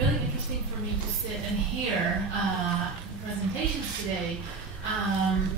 really interesting for me to sit and hear presentations today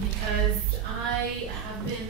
because I have been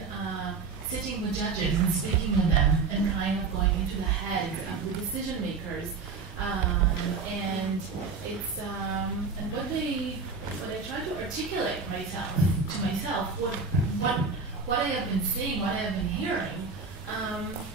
sitting with judges and speaking with them and kind of going into the heads of the decision makers, and it's and what I try to articulate to myself what I have been seeing, what I have been hearing.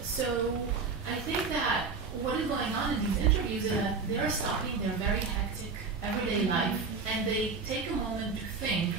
So I think that what is going on in these interviews is that they are stopping their very hectic everyday life and they take a moment to think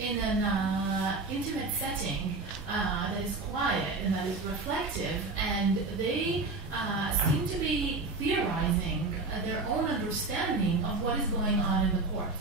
in an intimate setting that is quiet and that is reflective, and they seem to be theorizing their own understanding of what is going on in the court.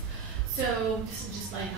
So this is just like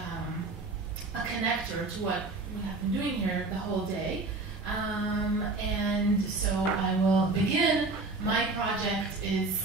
a connector to what we have been doing here the whole day. And so I will begin. My project is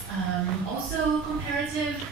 also comparative.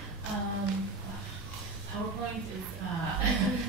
PowerPoint is,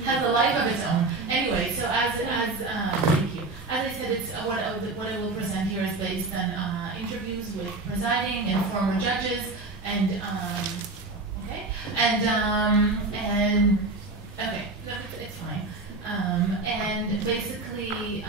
has a life of its own. Anyway, so thank you. As I said, it's what I will present here is based on interviews with presiding and former judges, and okay, and okay, it's fine. And basically,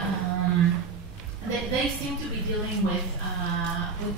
they seem to be dealing with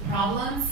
problems.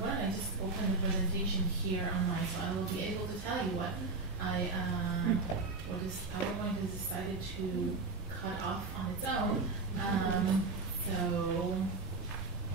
Why don't I just open the presentation here on my, so I will be able to tell you what what this PowerPoint has decided to cut off on its own. So,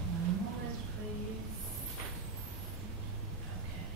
one moment, please. Okay.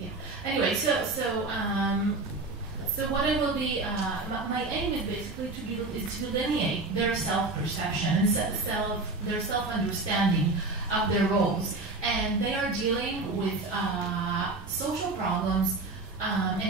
Yeah. Anyway, so what I will be, my aim is basically to delineate their self-perception and their self-understanding of their roles. And they are dealing with social problems, and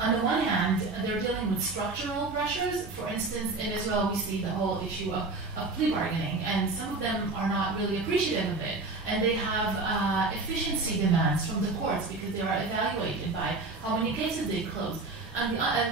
on the one hand, they're dealing with structural pressures. For instance, in Israel, we see the whole issue of plea bargaining, and some of them are not really appreciative of it. And they have efficiency demands from the courts because they are evaluated by how many cases they close. On the other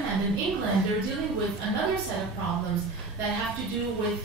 hand, in England, they're dealing with another set of problems that have to do with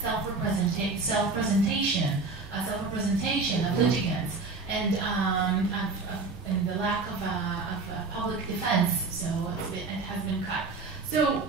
self-representation of litigants, and the lack of public defense. So it has been cut. So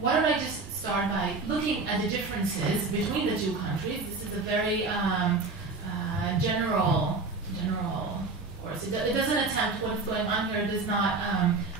why don't I just start by looking at the differences between the two countries? This is a very general course. It doesn't attempt what is going on here. It does not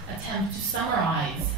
attempt to summarize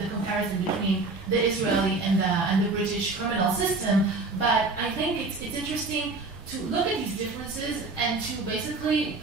the comparison between the Israeli and the British criminal system. But I think it's interesting to look at these differences and to basically,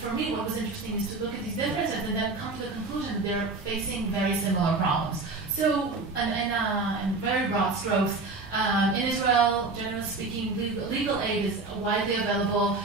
for me, what was interesting is to look at these differences and then come to the conclusion that they're facing very similar problems. So, in very broad strokes, in Israel, generally speaking, legal aid is widely available.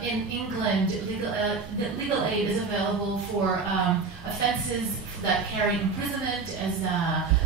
In England, legal aid is available for offenses that carry imprisonment as a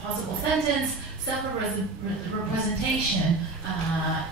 possible sentence. Self-representation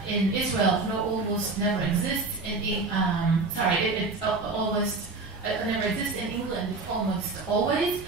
in Israel almost never exists. It almost never exists. In England, it's almost always.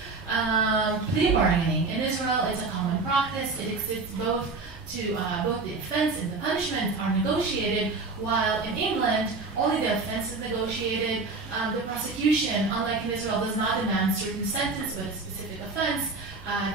Plea bargaining in Israel is a common practice. It exists both the offense and the punishment are negotiated, while in England, only the offense is negotiated. The prosecution, unlike in Israel, does not demand certain sentence but a specific offense.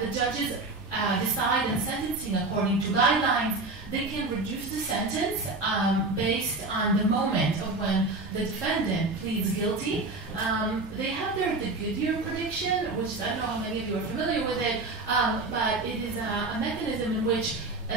The judges decide in sentencing according to guidelines. They can reduce the sentence based on the moment of when the defendant pleads guilty. They have the Goodyear prediction, which I don't know how many of you are familiar with it, but it is a mechanism in which the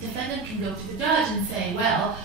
defendant can go to the judge and say, well,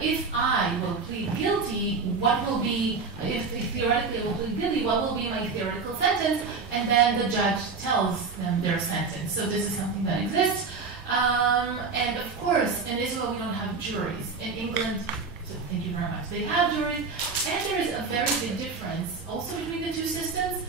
if I will plead guilty, what will be, if theoretically I will plead guilty, what will be my theoretical sentence? And then the judge tells them their sentence. So this is something that exists. And of course, in Israel, we don't have juries. In England, so thank you very much, they have juries. And there is a very big difference also between the two systems,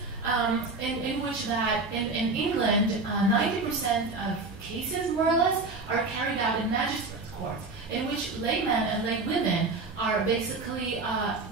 in which that in England, 90% of cases, more or less, are carried out in magistrate courts, in which laymen and laywomen are basically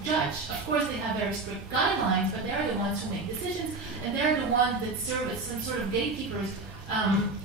judged. Of course, they have very strict guidelines, but they're the ones who make decisions, and they're the ones that serve as some sort of gatekeepers,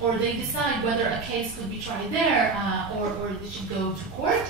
or they decide whether a case could be tried there, or they should go to court.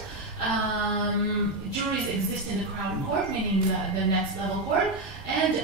Juries exist in the Crown Court, meaning the next level court, and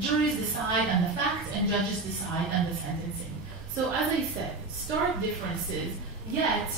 juries decide on the facts and judges decide on the sentencing. So as I said, stark differences, yet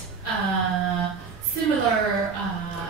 similar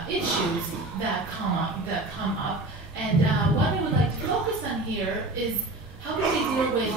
issues that come up. And what I would like to focus on here is how do we deal with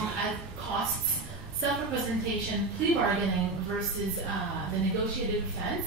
costs, self-representation, plea bargaining versus the negotiated offense,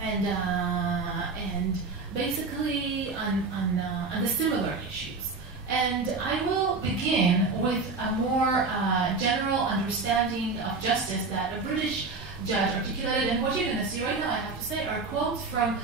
and basically on the similar issues. And I will begin with a more general understanding of justice that a British judge articulated. And what you're going to see right now, I have to say, are quotes from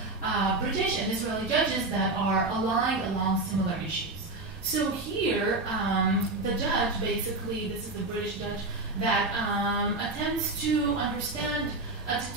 British and Israeli judges that are aligned along similar issues. So here, the judge, basically, this is a British judge, that attempts to understand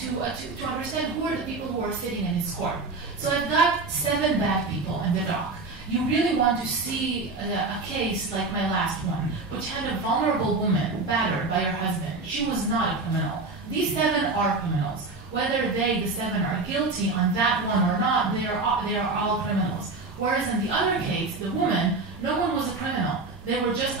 to understand who are the people who are sitting in his court. So I've got 7 bad people in the dock. You really want to see a case like my last one, which had a vulnerable woman battered by her husband. She was not a criminal. These 7 are criminals. Whether they, the 7, are guilty on that one or not, they are all criminals. Whereas in the other case, the woman, no one was a criminal. They were just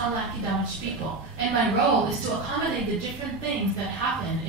unlucky, damaged people. And my role is to accommodate the different things that happen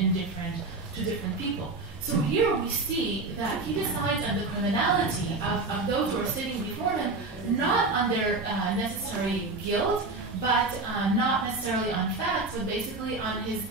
to different people. So here we see that he decides on the criminality of those who are sitting before him, not on their necessary guilt, but not necessarily on facts, but basically on his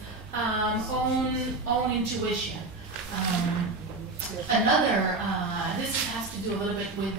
own intuition. This has to do a little bit with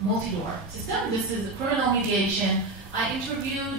multi-door system. This is criminal mediation. I interviewed,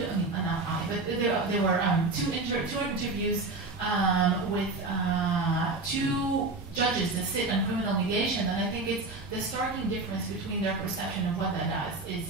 there were 2 interviews with 2 judges that sit on criminal mediation, and I think it's the starking difference between their perception of what that does is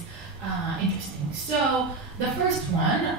interesting. So the first one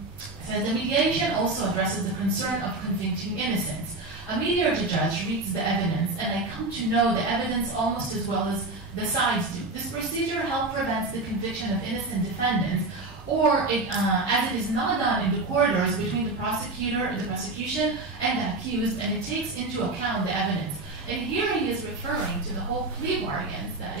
says the mediation also addresses the concern of convicting innocence. A mediator judge reads the evidence, and I come to know the evidence almost as well as the sides do. This procedure helps prevent the conviction of innocent defendants, or as it is not done in the corridors between the prosecution and the accused, and it takes into account the evidence. And here he is referring to the whole plea bargains that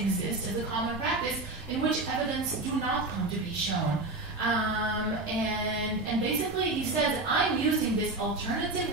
exist as a common practice in which evidence do not come to be shown. And basically he says, I'm using this alternative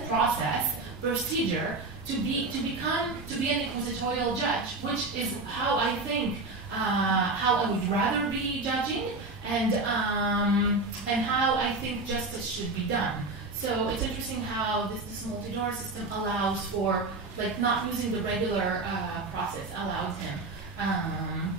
procedure to be an inquisitorial judge, which is how I think, how I would rather be judging, and how I think justice should be done. So it's interesting how this multi-door system allows for, like, not using the regular process allows him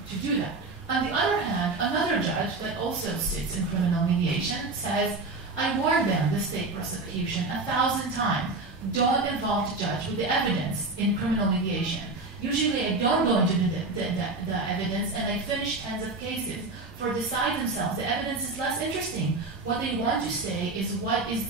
to do that. On the other hand, another judge that also sits in criminal mediation says, I warned them, the state prosecution, 1,000 times. Don't involve the judge with the evidence in criminal mediation. Usually I don't go into the evidence and I finish tens of cases. For decide themselves, the evidence is less interesting. What they want to say is what is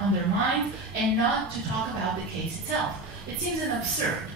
on their mind and not to talk about the case itself. It seems an absurd.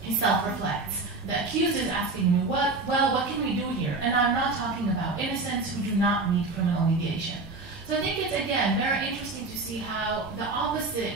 He self-reflects. The accused is asking me, what can we do here? And I'm not talking about innocents who do not need criminal mediation. So I think it's, again, very interesting to see how the opposite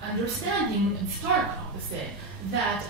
understanding, stark opposite, that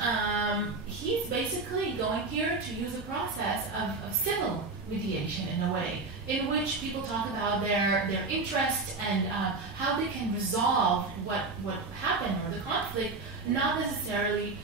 he's basically going here to use a process of civil mediation in a way, in which people talk about their interest and how they can resolve what happened or the conflict, not necessarily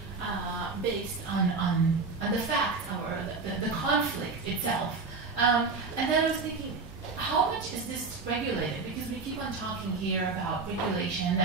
based on the fact or the conflict itself. And then I was thinking, how much is this regulated? Because we keep on talking here about regulation,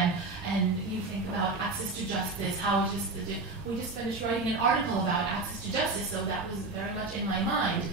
and you think about access to justice, how we just finished writing an article about access to justice, so that was very much in my mind.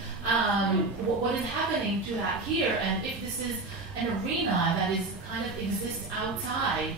What is happening to that here, and if this is an arena that is kind of exists outside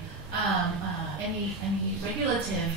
any regulative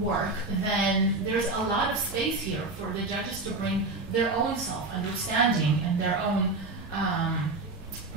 work, then there's a lot of space here for the judges to bring their own self-understanding and their own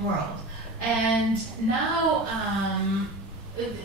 world. And now,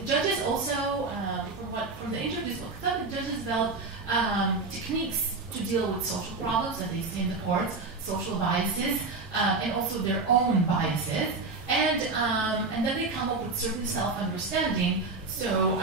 judges also, from the introduced book, judges develop techniques to deal with social problems that they see in the courts, social biases, and also their own biases. And then they come up with certain self-understanding. So,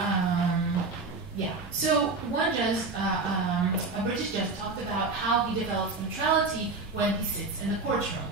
So one judge, a British judge, talked about how he develops neutrality when he sits in the courtroom.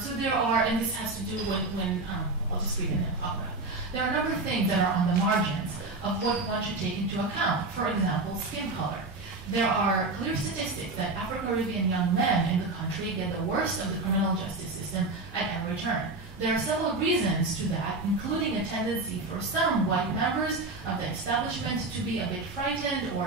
So there are, and this has to do when I'll just read it in the paragraph. There are a number of things that are on the margins of what one should take into account. For example, skin color. There are clear statistics that Afro-Caribbean young men in the country get the worst of the criminal justice system at every turn. There are several reasons to that, including a tendency for some white members of the establishment to be a bit frightened or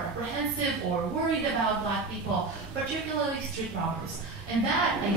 apprehensive or worried about black people, particularly street robbers. And that, I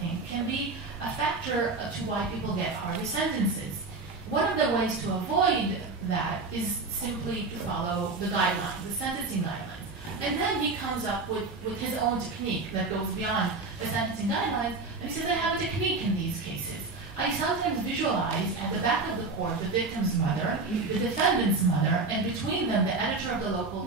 think, can be a factor to why people get harder sentences. One of the ways to avoid that is simply to follow the guidelines, the sentencing guidelines. And then he comes up with his own technique that goes beyond the sentencing guidelines, and he says, I have a technique in these cases. I sometimes visualize at the back of the court the victim's mother, the defendant's mother, and between them the editor of the local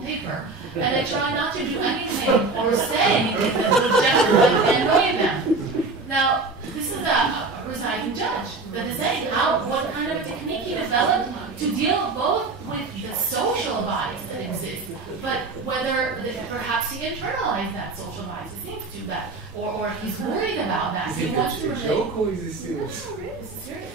paper. And I try not to do anything or say anything that would just annoy them. Now, this is a presiding judge that is saying what kind of a technique he developed to deal both with the social bias that exists, but whether perhaps he internalized that social bias. He thinks to that, or he's worried about that. He wants to relate. Joke or is it serious? No, really, this is serious.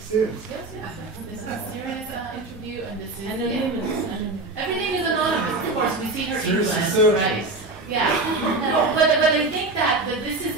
Serious. Yes. This is a serious interview, and this is Anonymous. everything is anonymous. Of course, we see her Serious England, right? Yeah. But I think that this is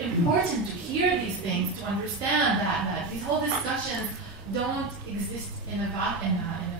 important to hear these things, to understand that these whole discussions don't exist in a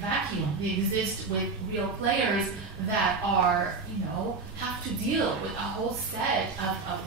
vacuum. They exist with real players that are, have to deal with a whole set of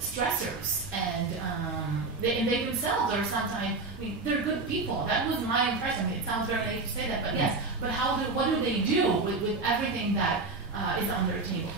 stressors, and they themselves are sometimes, they're good people. That was my impression. It sounds very naive to say that, but yes. But what do they do with everything that is on their table?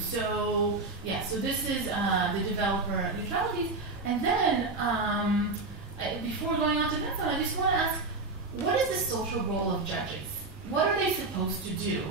So this is the developer neutralities. And then, before going on to the next one, I just want to ask, what is the social role of judges? What are they supposed to do?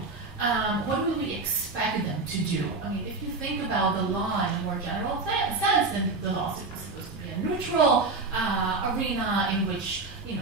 What do we expect them to do? I mean, if you think about the law in a more general sense, then the law is supposed to be a neutral arena in which, and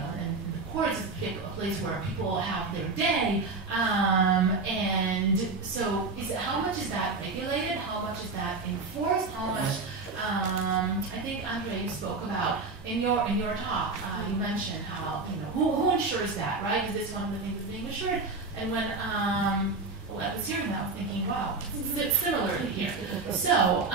the court is a place where people have their day. And so how much is that regulated? How much is that enforced? How much, I think Andre spoke about in your talk, you mentioned how, who ensures that, right? Is this one of the things that's being assured? And when I was hearing that, I was thinking, wow, it's similar to here. So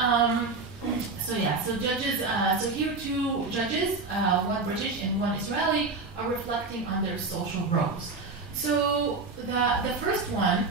judges, so here two judges, one British and one Israeli, are reflecting on their social roles. So the first one,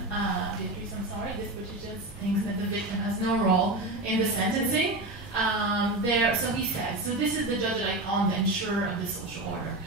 Beatrice, I'm sorry, this which just thinks that the victim has no role in the sentencing. So he says, so this is the judge that I call the ensurer of the social order.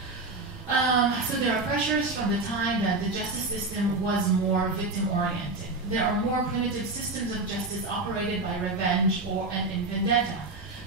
So there are pressures from the time that the justice system was more victim-oriented. There are more primitive systems of justice operated by revenge and in vendetta.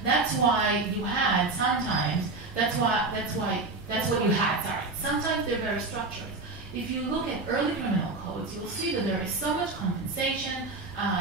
That's why you had sometimes, that's what you had, sorry. Sometimes they're very structured. If you look at early criminal codes, you'll see that there is so much compensation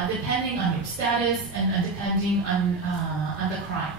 depending on your status and depending on the crime.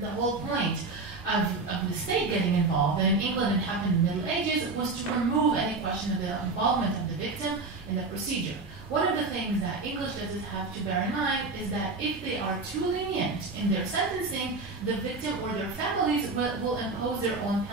The whole point of the state getting involved, and in England it happened in the Middle Ages, was to remove any question of the involvement of the victim in the procedure. One of the things that English judges have to bear in mind is that if they are too lenient in their sentencing, the victim or their families will impose their own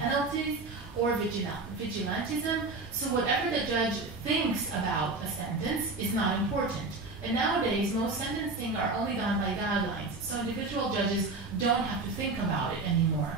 penalties or vigilantism. So whatever the judge thinks about a sentence is not important. And nowadays, most sentencing are only done by guidelines, so individual judges don't have to think about it anymore.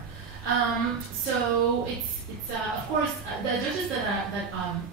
So it's of course the judges that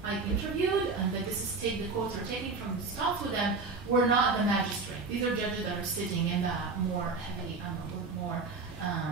I interviewed and that the quotes are taken from these talks with them were not the magistrate. These are judges that are sitting in the more heavy, more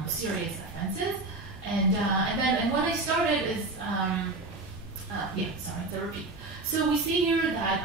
serious offenses. And when I started is to repeat. So we see here that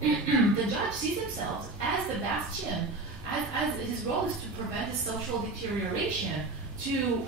the judge sees himself as the bastion, as his role is to prevent the social deterioration to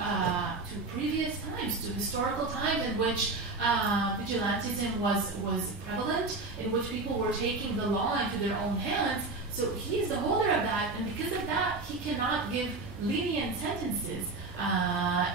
previous times, to historical times in which vigilantism was prevalent, in which people were taking the law into their own hands. So he's the holder of that, and because of that, he cannot give lenient sentences,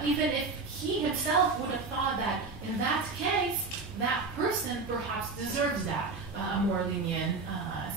even if he himself would have thought that in that case, that person perhaps deserves that more lenient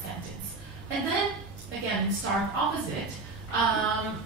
sentence. And then, again, in stark opposite,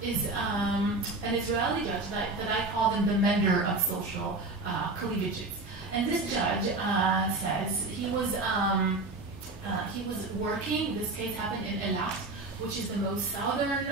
is an Israeli judge that I call him the mender of social cleavages. And this judge says he was working. This case happened in Eilat, which is the most southern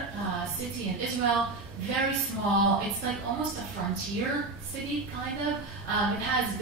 city in Israel. Very small. It's like almost a frontier city, kind of. It has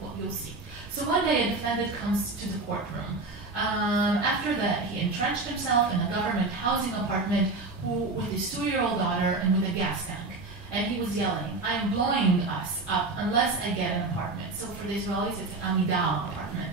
well, you'll see. So one day a defendant comes to the courtroom. After that, he entrenched himself in a government housing apartment with his 2-year-old daughter and with a gas tank. And he was yelling, "I am blowing us up unless I get an apartment." So for the Israelis, it's an Amidal apartment.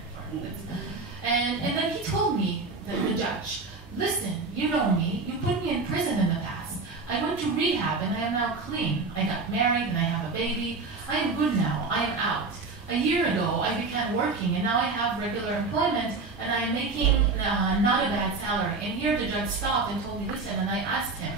And then he told me, the judge, "Listen, you know me. You put me in prison in the past. I went to rehab and I am now clean. I got married and I have a baby. I am good now. I am out. A year ago, I began working and now I have regular employment and I am making not a bad salary." And here the judge stopped and told me, "Listen," and I asked him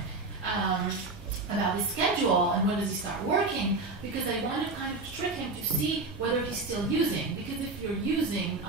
about his schedule and when does he start working, because I wanted to kind of trick him to see whether he's still using. Because if you're using,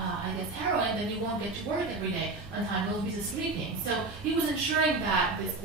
heroin, then you won't get to work every day on time. You'll be sleeping. So he was ensuring that this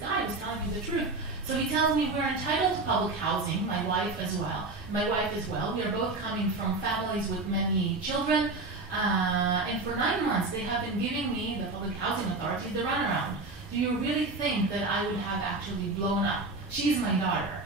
guy was telling me the truth. So he tells me, "We're entitled to public housing, my wife as well. We are both coming from families with many children. And for 9 months, they have been giving me, the public housing authority, the runaround. Do you really think that I would have actually blown up? She's my daughter.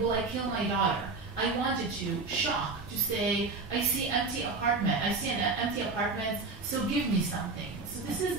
Will I kill my daughter? I wanted to shock, to say, I see an empty apartment, so give me something."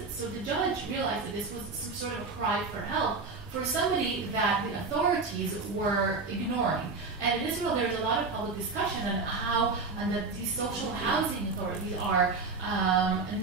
So the judge realized that this was some sort of a cry for help for somebody that the authorities were ignoring. And in Israel, there's a lot of public discussion on how that these social housing authorities are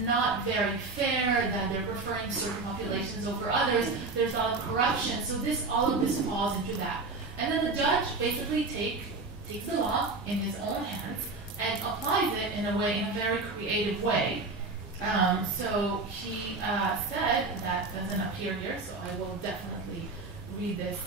not very fair, that they're preferring certain populations over others. There's a lot of corruption. So all of this falls into that. And then the judge basically takes the law in his own hands and applies it in a very creative way. So he said, that doesn't appear here, so I will definitely read this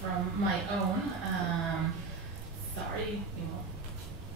from my own. Sorry,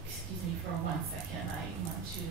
excuse me for 1 second. I want to.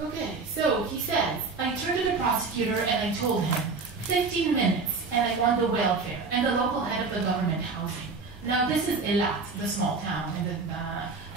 Okay, so he says, "I turned to the prosecutor and I told him, 15 minutes, and I want the welfare and the local head of the government housing. Now this is Eilat, the small town,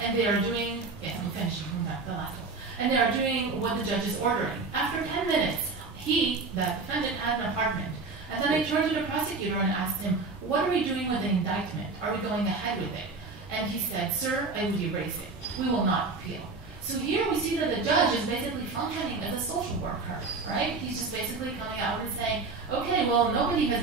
and they are doing, I'm finishing the last one, and they are doing what the judge is ordering. After 10 minutes, the defendant, had an apartment. And then I turned to the prosecutor and asked him, what are we doing with the indictment? Are we going ahead with it? And he said, sir, I will erase it. We will not appeal. So here we see that the judge is basically functioning as a social worker, right? He's just basically coming out and saying, okay, well, nobody has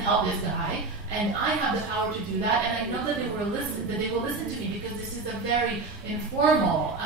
helped this guy, and I have the power to do that, and I know that they will listen to me because this is a very informal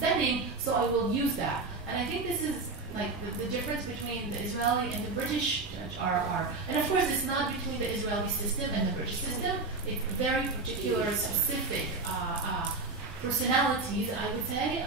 setting, so I will use that. And I think this is like the difference between the Israeli and the British judge are, and of course it's not between the Israeli system and the British system, it's very particular, specific personalities, I would say,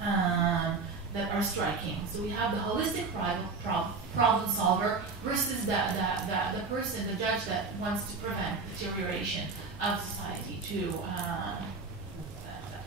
that are striking. So we have the holistic problem solver versus the person, the judge that wants to prevent deterioration of society to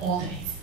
old days.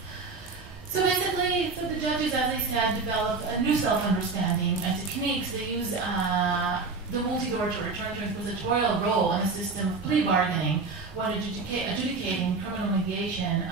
So basically, so the judges, as I said, developed a new self-understanding and techniques. They use the multi-door to return to inquisitorial role in a system of plea bargaining when adjudicating criminal mediation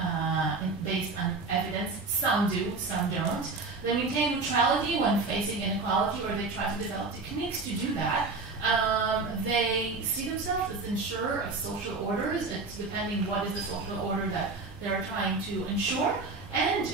based on evidence. Some do, some don't. They maintain neutrality when facing inequality, or they try to develop techniques to do that. They see themselves as insurer of social orders. It's depending what is the social order that they're trying to ensure. And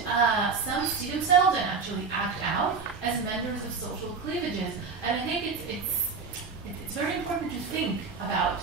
some see themselves and actually act out as members of social cleavages. And I think it's very important to think about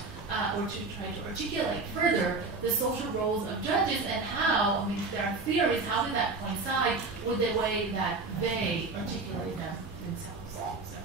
or to try to articulate further the social roles of judges and how, I mean, there are theories, how did that coincide with the way that they articulate them themselves.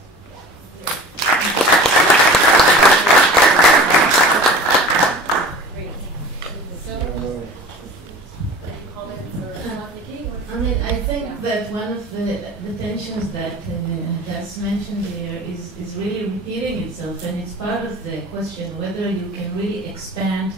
I mean, I think that one of the tensions that Hadas mentioned here is really repeating itself, and it's part of the question whether you can really expand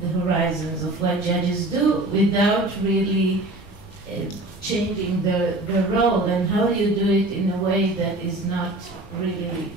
the horizons of what judges do without really changing their role, and how you do it in a way that is not really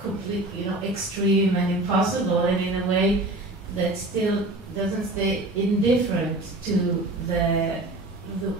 completely, extreme and impossible, and in a way that still doesn't stay indifferent to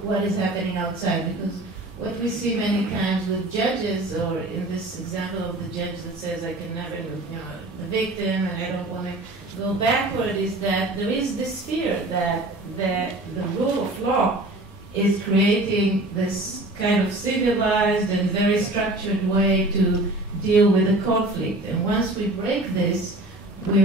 what is happening outside. Because what we see many times with judges, or in this example of the judge that says I can never, the victim and I don't want to go backward, is that there is this fear that the rule of law is creating this kind of civilized and very structured way to deal with a conflict. And once we break this, we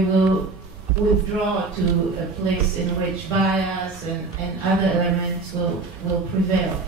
will withdraw to a place in which bias and other elements will prevail.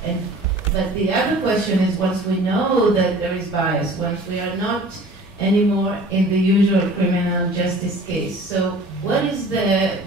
But the other question is, once we know that there is bias, once we are not anymore in the usual criminal justice case, so what is the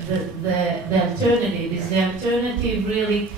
alternative? Is the alternative really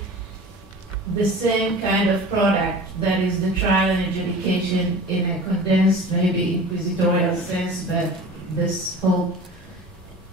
the same kind of product, that is the trial and adjudication in a condensed, maybe inquisitorial sense, but this whole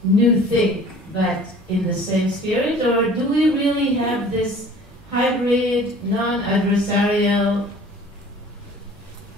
new thing, but in the same spirit? Or do we really have this hybrid, non-adversarial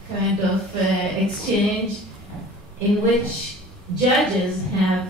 kind of exchange in which judges have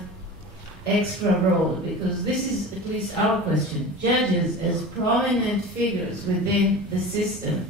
extra role? Because this is at least our question. Judges as prominent figures within the system,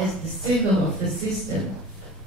as the symbol of the system,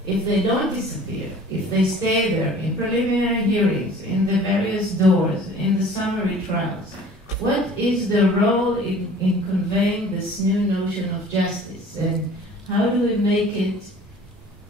if they don't disappear, if they stay there in preliminary hearings, in the various doors, in the summary trials, what is the role in conveying this new notion of justice? And how do we make it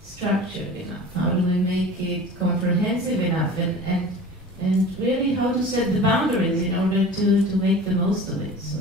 structured enough? How do we make it comprehensive enough? And really how to set the boundaries in order to make the most of it. So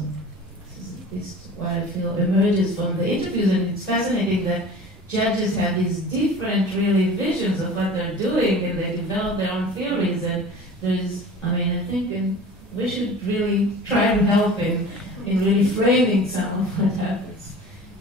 this is what I feel emerges from the interviews, and it's fascinating that judges have these different really visions of what they're doing, and they develop their own theories, and there's, I think we should really try to help in really framing some of what happens.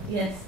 Yes?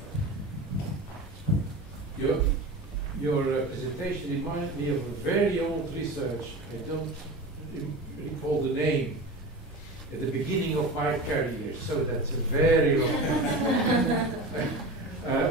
Your presentation reminded me of a very old research. I don't recall the name. At the beginning of my career, so that's a very long time.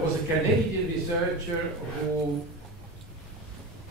Was a Canadian researcher who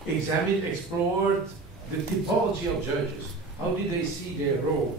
explored the typology of judges. How did they see their role?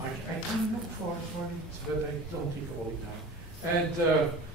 I can look for it, but I don't recall it now. And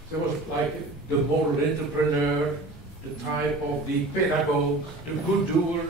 there was like the moral entrepreneur, the type of the pedagogue, the good doer,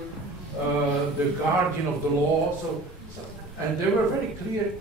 the guardian of the law. And they were very clear,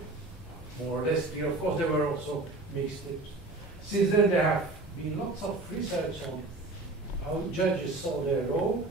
more or less clear. Of course, there were also mixed tips. Since then, there have been lots of research on how judges saw their role,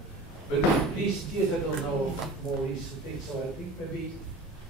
but in recent years, I don't know more recent things. So I think maybe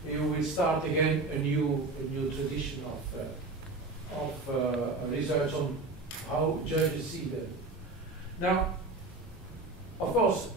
we will start again a new tradition of research on how judges see them. Now, of course,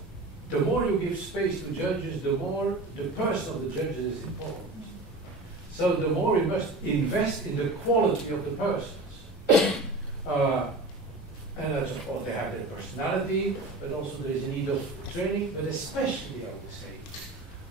the more you give space to judges, the more the person of the judges is important. So the more you must invest in the quality of the persons. And that's, of course, they have their personality, but also there is a need of training, but especially, I would say,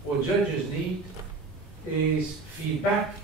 what judges need is feedback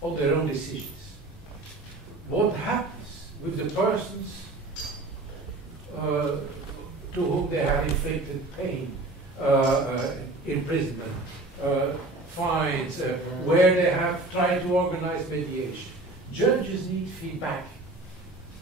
on their own decisions. What happens with the persons to whom they have inflicted pain, imprisonment, fines, where they have tried to organize mediation. Judges need feedback,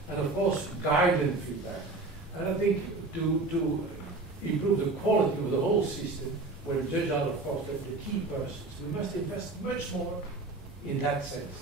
and of course, guidance feedback. And I think to improve the quality of the whole system, where the judges are, of course, the key persons, we must invest much more in that sense.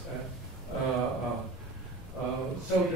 So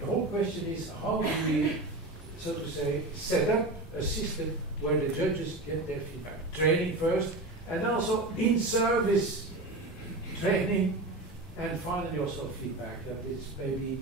the whole question is, how do we, so to say, set up a system where the judges get their feedback? Training first, and also in-service training, and finally also feedback. That is maybe,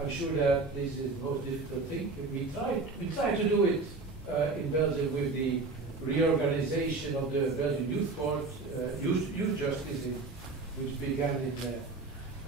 I'm sure that this is the most difficult thing. We try to do it in Belgium with the reorganization of the Belgian Youth Court, Youth Justice, which began in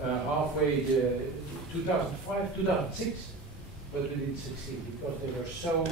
halfway 2005, 2006, but we didn't succeed because they were so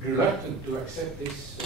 reluctant to accept this.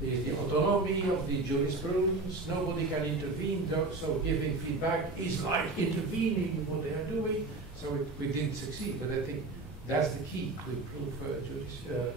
The autonomy of the jurisprudence, nobody can intervene, so giving feedback is like intervening in what they are doing, so we didn't succeed, but I think that's the key to improve jurisprudence.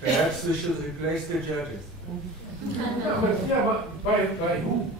Perhaps we should replace the judges. But by whom?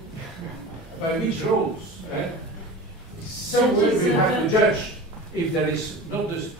By which roles? So we have to judge if there is not this,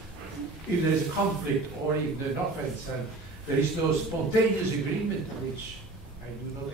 if there is a conflict or if there is an offense, and there is no spontaneous agreement, which I do not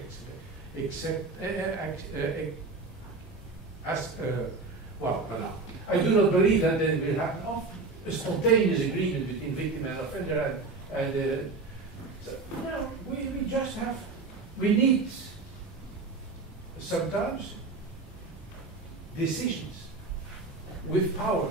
I do not believe that there will happen a spontaneous agreement between victim and offender, and so, no, we just have, we need sometimes decisions with power.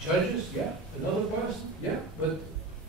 Judges, yeah, another person, yeah, but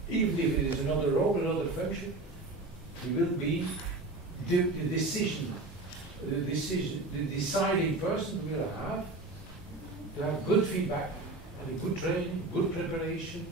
even if it is another role, another function, it will be the deciding person will have to have good feedback and a good training, good preparation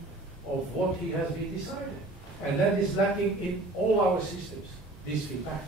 of what he has been decided. And that is lacking in all our systems, this feedback.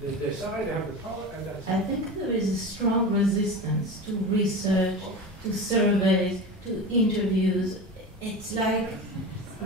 They decide, they have the power, and that's I think there is a strong resistance to research, to surveys, to interviews. It's like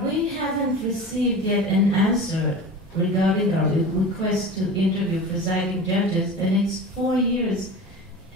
we haven't received yet an answer regarding our request to interview presiding judges, and it's 4 years,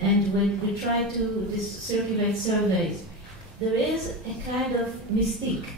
and we try to circulate surveys. There is a kind of mystique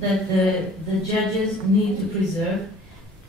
that the judges need to preserve,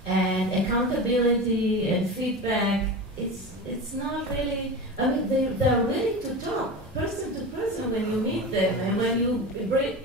and accountability and feedback, it's not really, I mean, they're willing to talk person to person when you meet them, and when you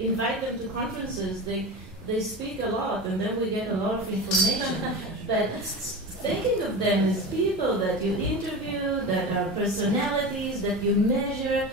invite them to conferences, they speak a lot, and then we get a lot of information. But thinking of them as people that you interview, that are personalities, that you measure,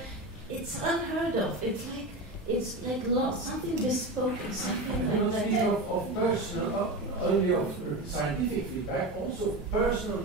it's unheard of. It's like something bespoke, something like that. Of personal, only of scientific feedback, also personal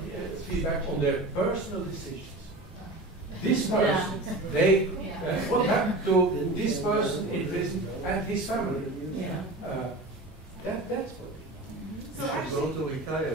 feedback on their personal decisions. This person, what happened to this person in prison and his family? That's what we So actually, go to Italia.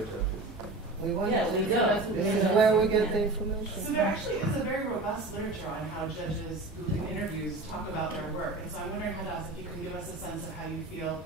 We want we go. This is where we get the information. So there actually is a very robust literature on how judges who in interviews talk about their work. And so I'm wondering, Hadas, if you can give us a sense of how you feel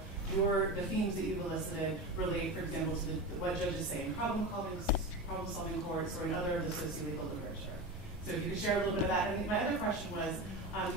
the themes that you've elicited relate, for example, to what judges say in problem-solving courts or in other of the socio-legal literature. So if you could share a little bit of that. And my other question was,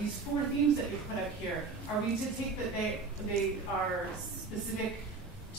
These 4 themes that you put up here, are we to take that they are specific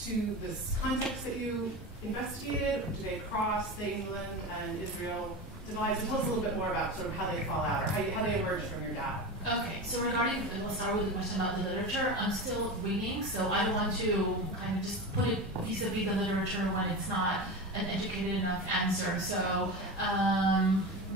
to this context that you investigated, or do they cross the England and Israel divides? Tell us a little bit more about sort of how they fall out, or how they emerge from your data. Okay, so regarding, we'll start with the question about the literature. I'm still reading, so I don't want to kind of just put it vis-a-vis the literature when it's not an educated enough answer. So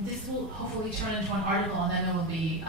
this will hopefully turn into an article, and then it will be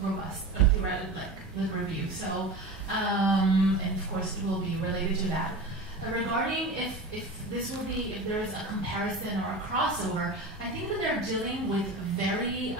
robust, theoretic, like review. So, and of course, it will be related to that. Regarding if this will be, if there's a comparison or a crossover, I think that they're dealing with very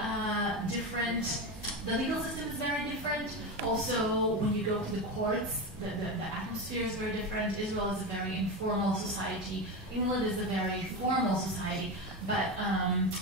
different, the legal system is very different. Also, when you go to the courts, the atmosphere is very different. Israel is a very informal society. England is a very formal society. But,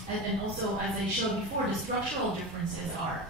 and also, as I showed before, the structural differences are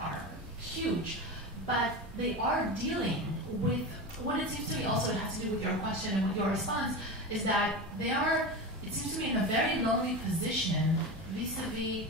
huge. But they are dealing with, what it seems to me also, it has to do with your question and with your response, is that they are, it seems to me, in a very lonely position vis-a-vis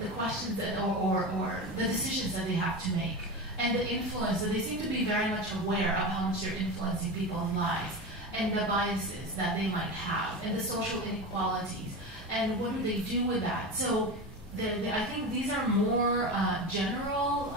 the questions that, or the decisions that they have to make, and the influence, that they seem to be very much aware of how much they're influencing people's lives, and the biases that they might have, and the social inequalities, and what do they do with that? So I think these are more general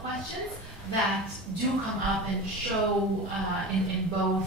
questions that do come up and show in both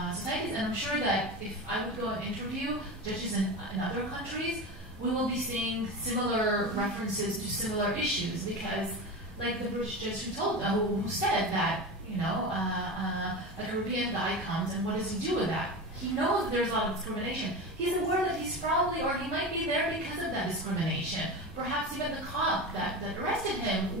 societies. And I'm sure that if I would go and interview judges in other countries, we will be seeing similar references to similar issues, because like the British judge who said that, you know, a Caribbean guy comes and what does he do with that? He knows there's a lot of discrimination. He's aware that he's probably, or he might be there because of that discrimination. Perhaps even the cop that arrested him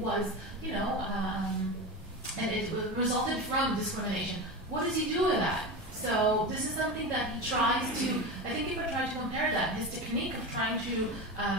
was, you know, and it resulted from discrimination. What does he do with that? So this is something that he tries to, I think if I try to compare that, his technique of trying to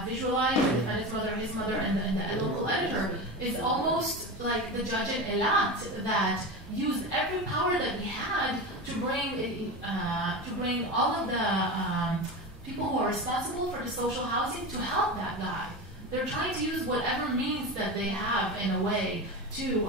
visualize the defendant's mother, his mother, and the local editor is almost like the judge in Eilat that used every power that he had to bring all of the people who are responsible for the social housing to help that guy. They're trying to use whatever means that they have in a way to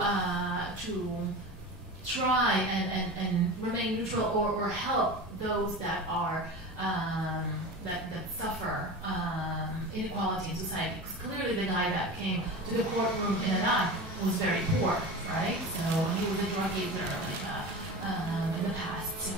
try and remain neutral or help those that are that suffer inequality in society. Because clearly the guy that came to the courtroom in Iraq was very poor, right? So he was a drug user in the past. So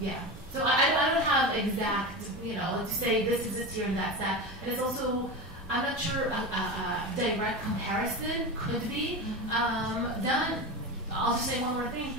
yeah. So I don't have exact, you know, to say this is this here and that's that. And it's also, I'm not sure a direct comparison could be done. I'll just say one more thing.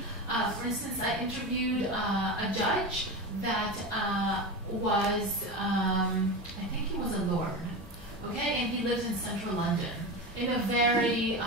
For instance, I interviewed a judge that was, I think he was a lord, okay? And he lived in central London in a very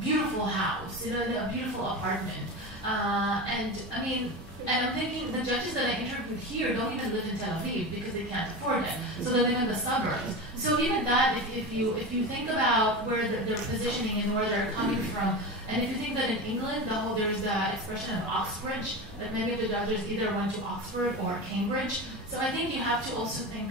beautiful house, in a beautiful apartment. And I mean, and I'm thinking the judges that I interviewed here don't even live in Tel Aviv because they can't afford it. So they live in the suburbs. So even that, if you think about where they're positioning and where they're coming from, and if you think that in England, there's the expression of Oxbridge, that maybe the judges either went to Oxford or Cambridge. So I think you have to also think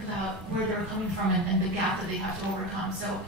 about where they're coming from and the gap that they have to overcome. So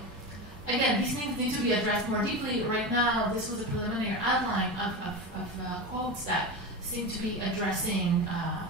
again, these things need to be addressed more deeply. Right now, this was a preliminary outline of quotes that seem to be addressing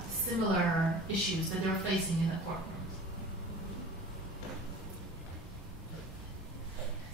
similar issues that they're facing in the courtroom.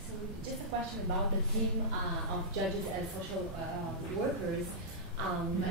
So just a question about the team of judges and social workers. When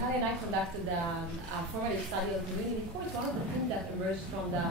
Talia and I conducted a formative study of community courts, one of the things that emerged from the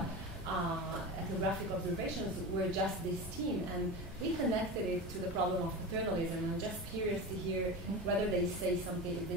ethnographic observations were just this team, and we connected it to the problem of paternalism. I'm just curious to hear whether they said something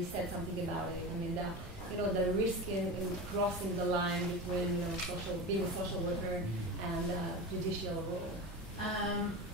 about it. I mean, the risk in crossing the line between being a social worker and judicial role.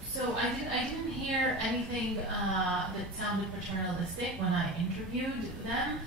So I didn't hear anything that sounded paternalistic when I interviewed them.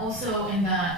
Also in the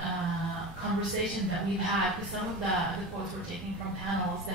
conversation that we've had, because some of the quotes were taken from panels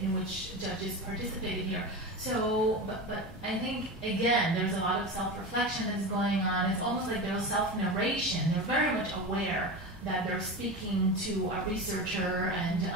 in which judges participated here. So, but I think, again, there's a lot of self-reflection that's going on. It's almost like there's self-narration. They're very much aware that they're speaking to a researcher and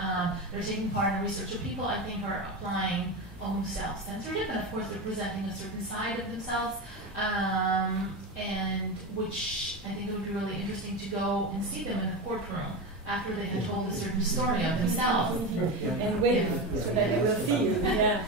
they're taking part in research. So people, I think, are applying almost self-censorship, and of course they're presenting a certain side of themselves, and which I think it would be really interesting to go and see them in a courtroom after they had told a certain story of themselves. And wait, so that they will see you. Yeah.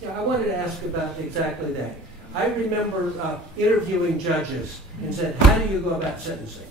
Yeah, I wanted to ask about exactly that. I remember interviewing judges and said, how do you go about sentencing?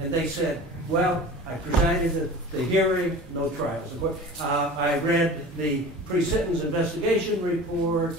And they said, well, I presided at the hearing, no trials. I read the pre-sentence investigation report,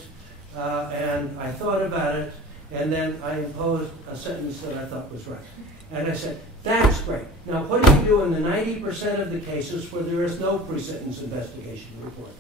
and I thought about it, and then I imposed a sentence that I thought was right. And I said, that's great. Now, what do you do in the 90% of the cases where there is no pre-sentence investigation report?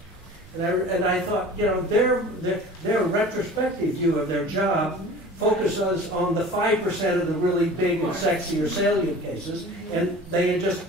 And I thought, you know, their retrospective view of their job focuses on the 5% of the really big and sexy or salient cases, and they had just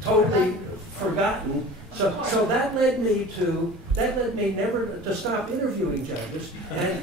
totally forgotten. So that led me never to stop interviewing judges. And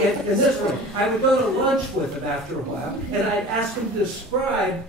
in this way, I would go to lunch with them after a while, and I'd ask them to describe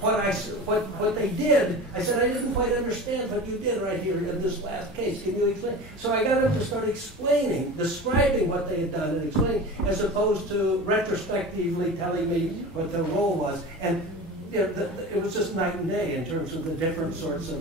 what they did. I said, I didn't quite understand what you did right here in this last case. Can you explain? So I got them to start describing what they had done and explaining, as opposed to retrospectively telling me what their role was. And it was just night and day in terms of the different sorts of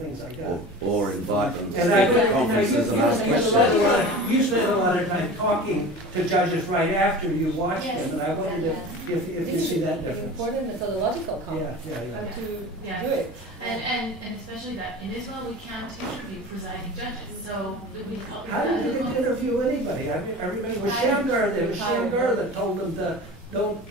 things I got. Or invite them to And speak at conferences and ask questions. You spend a lot of time talking to judges right after you watch them, and I wondered if you see that difference. Important methodological context. Yeah. To do it. And especially that in Israel we can't interview presiding judges. So we how did you get to interview anybody? I remember it was Shamgar that told them to don't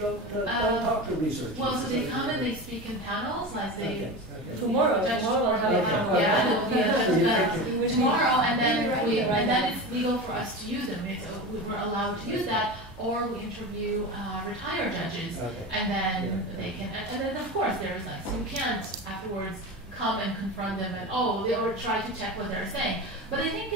talk to researchers. Well, so they come and they speak in panels, like they. Tomorrow we'll have a panel. Yeah, tomorrow, and then it's legal for us to use them. We're allowed to use that, or we interview retired judges, and then they can. And then of course there's like, so you can't afterwards come and confront them and or try to check what they're saying. But I think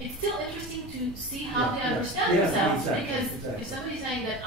it's still interesting to see how they understand themselves, because if somebody's saying that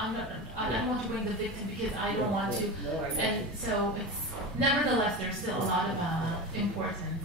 I don't want to bring the victim because I don't want to, and so it's nevertheless there's still a lot of importance.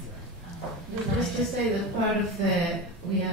Just to say that part of we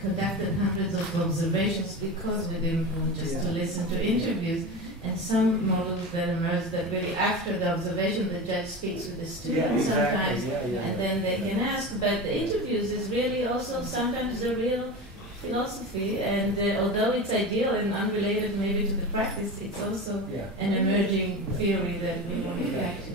conducted hundreds of observations because we didn't want just to listen to interviews. And some models that emerge that really after the observation the judge speaks with the student sometimes, and then they can ask. But the interviews is really also sometimes the real philosophy, and although it's ideal and unrelated maybe to the practice, it's also an emerging theory that we want to back to.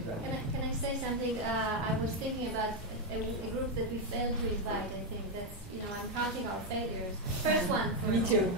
Can I say something? I was thinking about a group that we failed to invite. I think that's, I'm counting our failures. First one. Me too.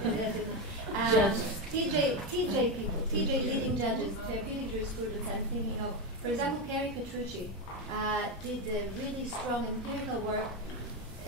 TJ people, TJ leading judges, therapeutic jurisprudence. I'm thinking of, for example, Carrie Petrucci did really strong empirical work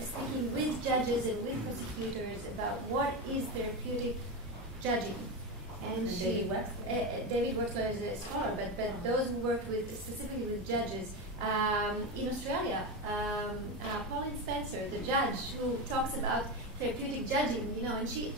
speaking with judges and with prosecutors about what is therapeutic judging. And David Wexler is a scholar, but those who worked specifically with judges. In Australia, Pauline Spencer, the judge who talks about therapeutic judging, and she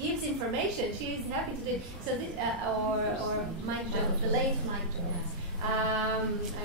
gives information. She's happy to do it. So this, or Mike Jones, the late Mike Jones. I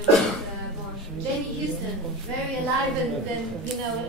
was Jamie Houston, very alive and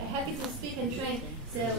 happy to speak and train. So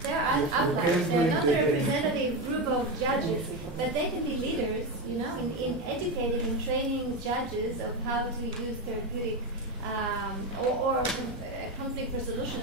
there are outliers. They're not a representative group of judges, but they can be leaders. In educating and training judges of how to use therapeutic or conflict resolution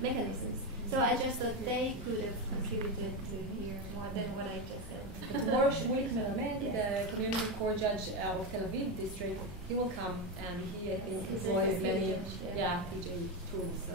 mechanisms. So I just thought they could have contributed to here more than what I just said. Tomorrow, Shmulik Melamed, the community court judge of Tel Aviv district, he will come, and he, I think, employs many PJ tools. So.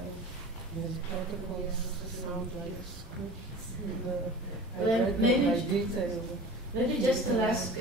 Maybe just a last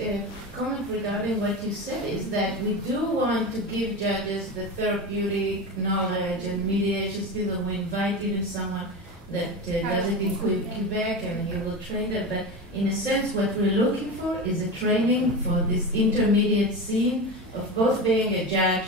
comment regarding what you said is that we do want to give judges the therapeutic knowledge and mediation skills, and we invite even someone that does it in Quebec and he will train them. But in a sense, what we're looking for is a training for this intermediate scene of both being a judge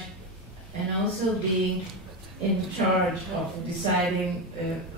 and also being in charge of deciding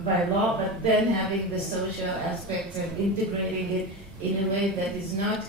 by law, but then having the social aspects and integrating it in a way that is not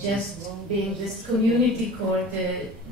just being this community court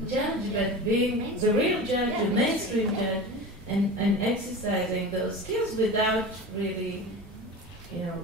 judge, but being the real judge, the mainstream judge, and exercising those skills without really,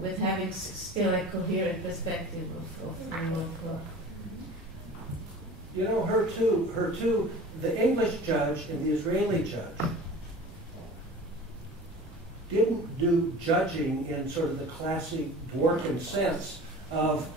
with having still a coherent perspective of remote law. Her too, the English judge and the Israeli judge didn't do judging in sort of the classic Dworkin sense of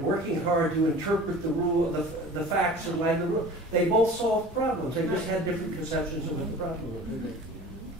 working hard to interpret the rule, the facts and why the rule. They both solved problems. They just had different conceptions of what the problem was.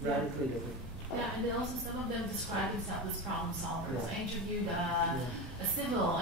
Radically different. Yeah, and then also some of them describe themselves as problem solvers. I interviewed a civil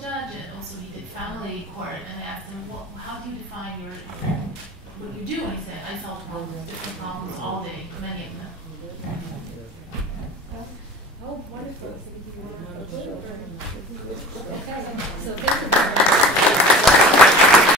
judge, and also we did family court, and I asked him, well, how do you define what you do? And he said, I solve different problems all day, many of them.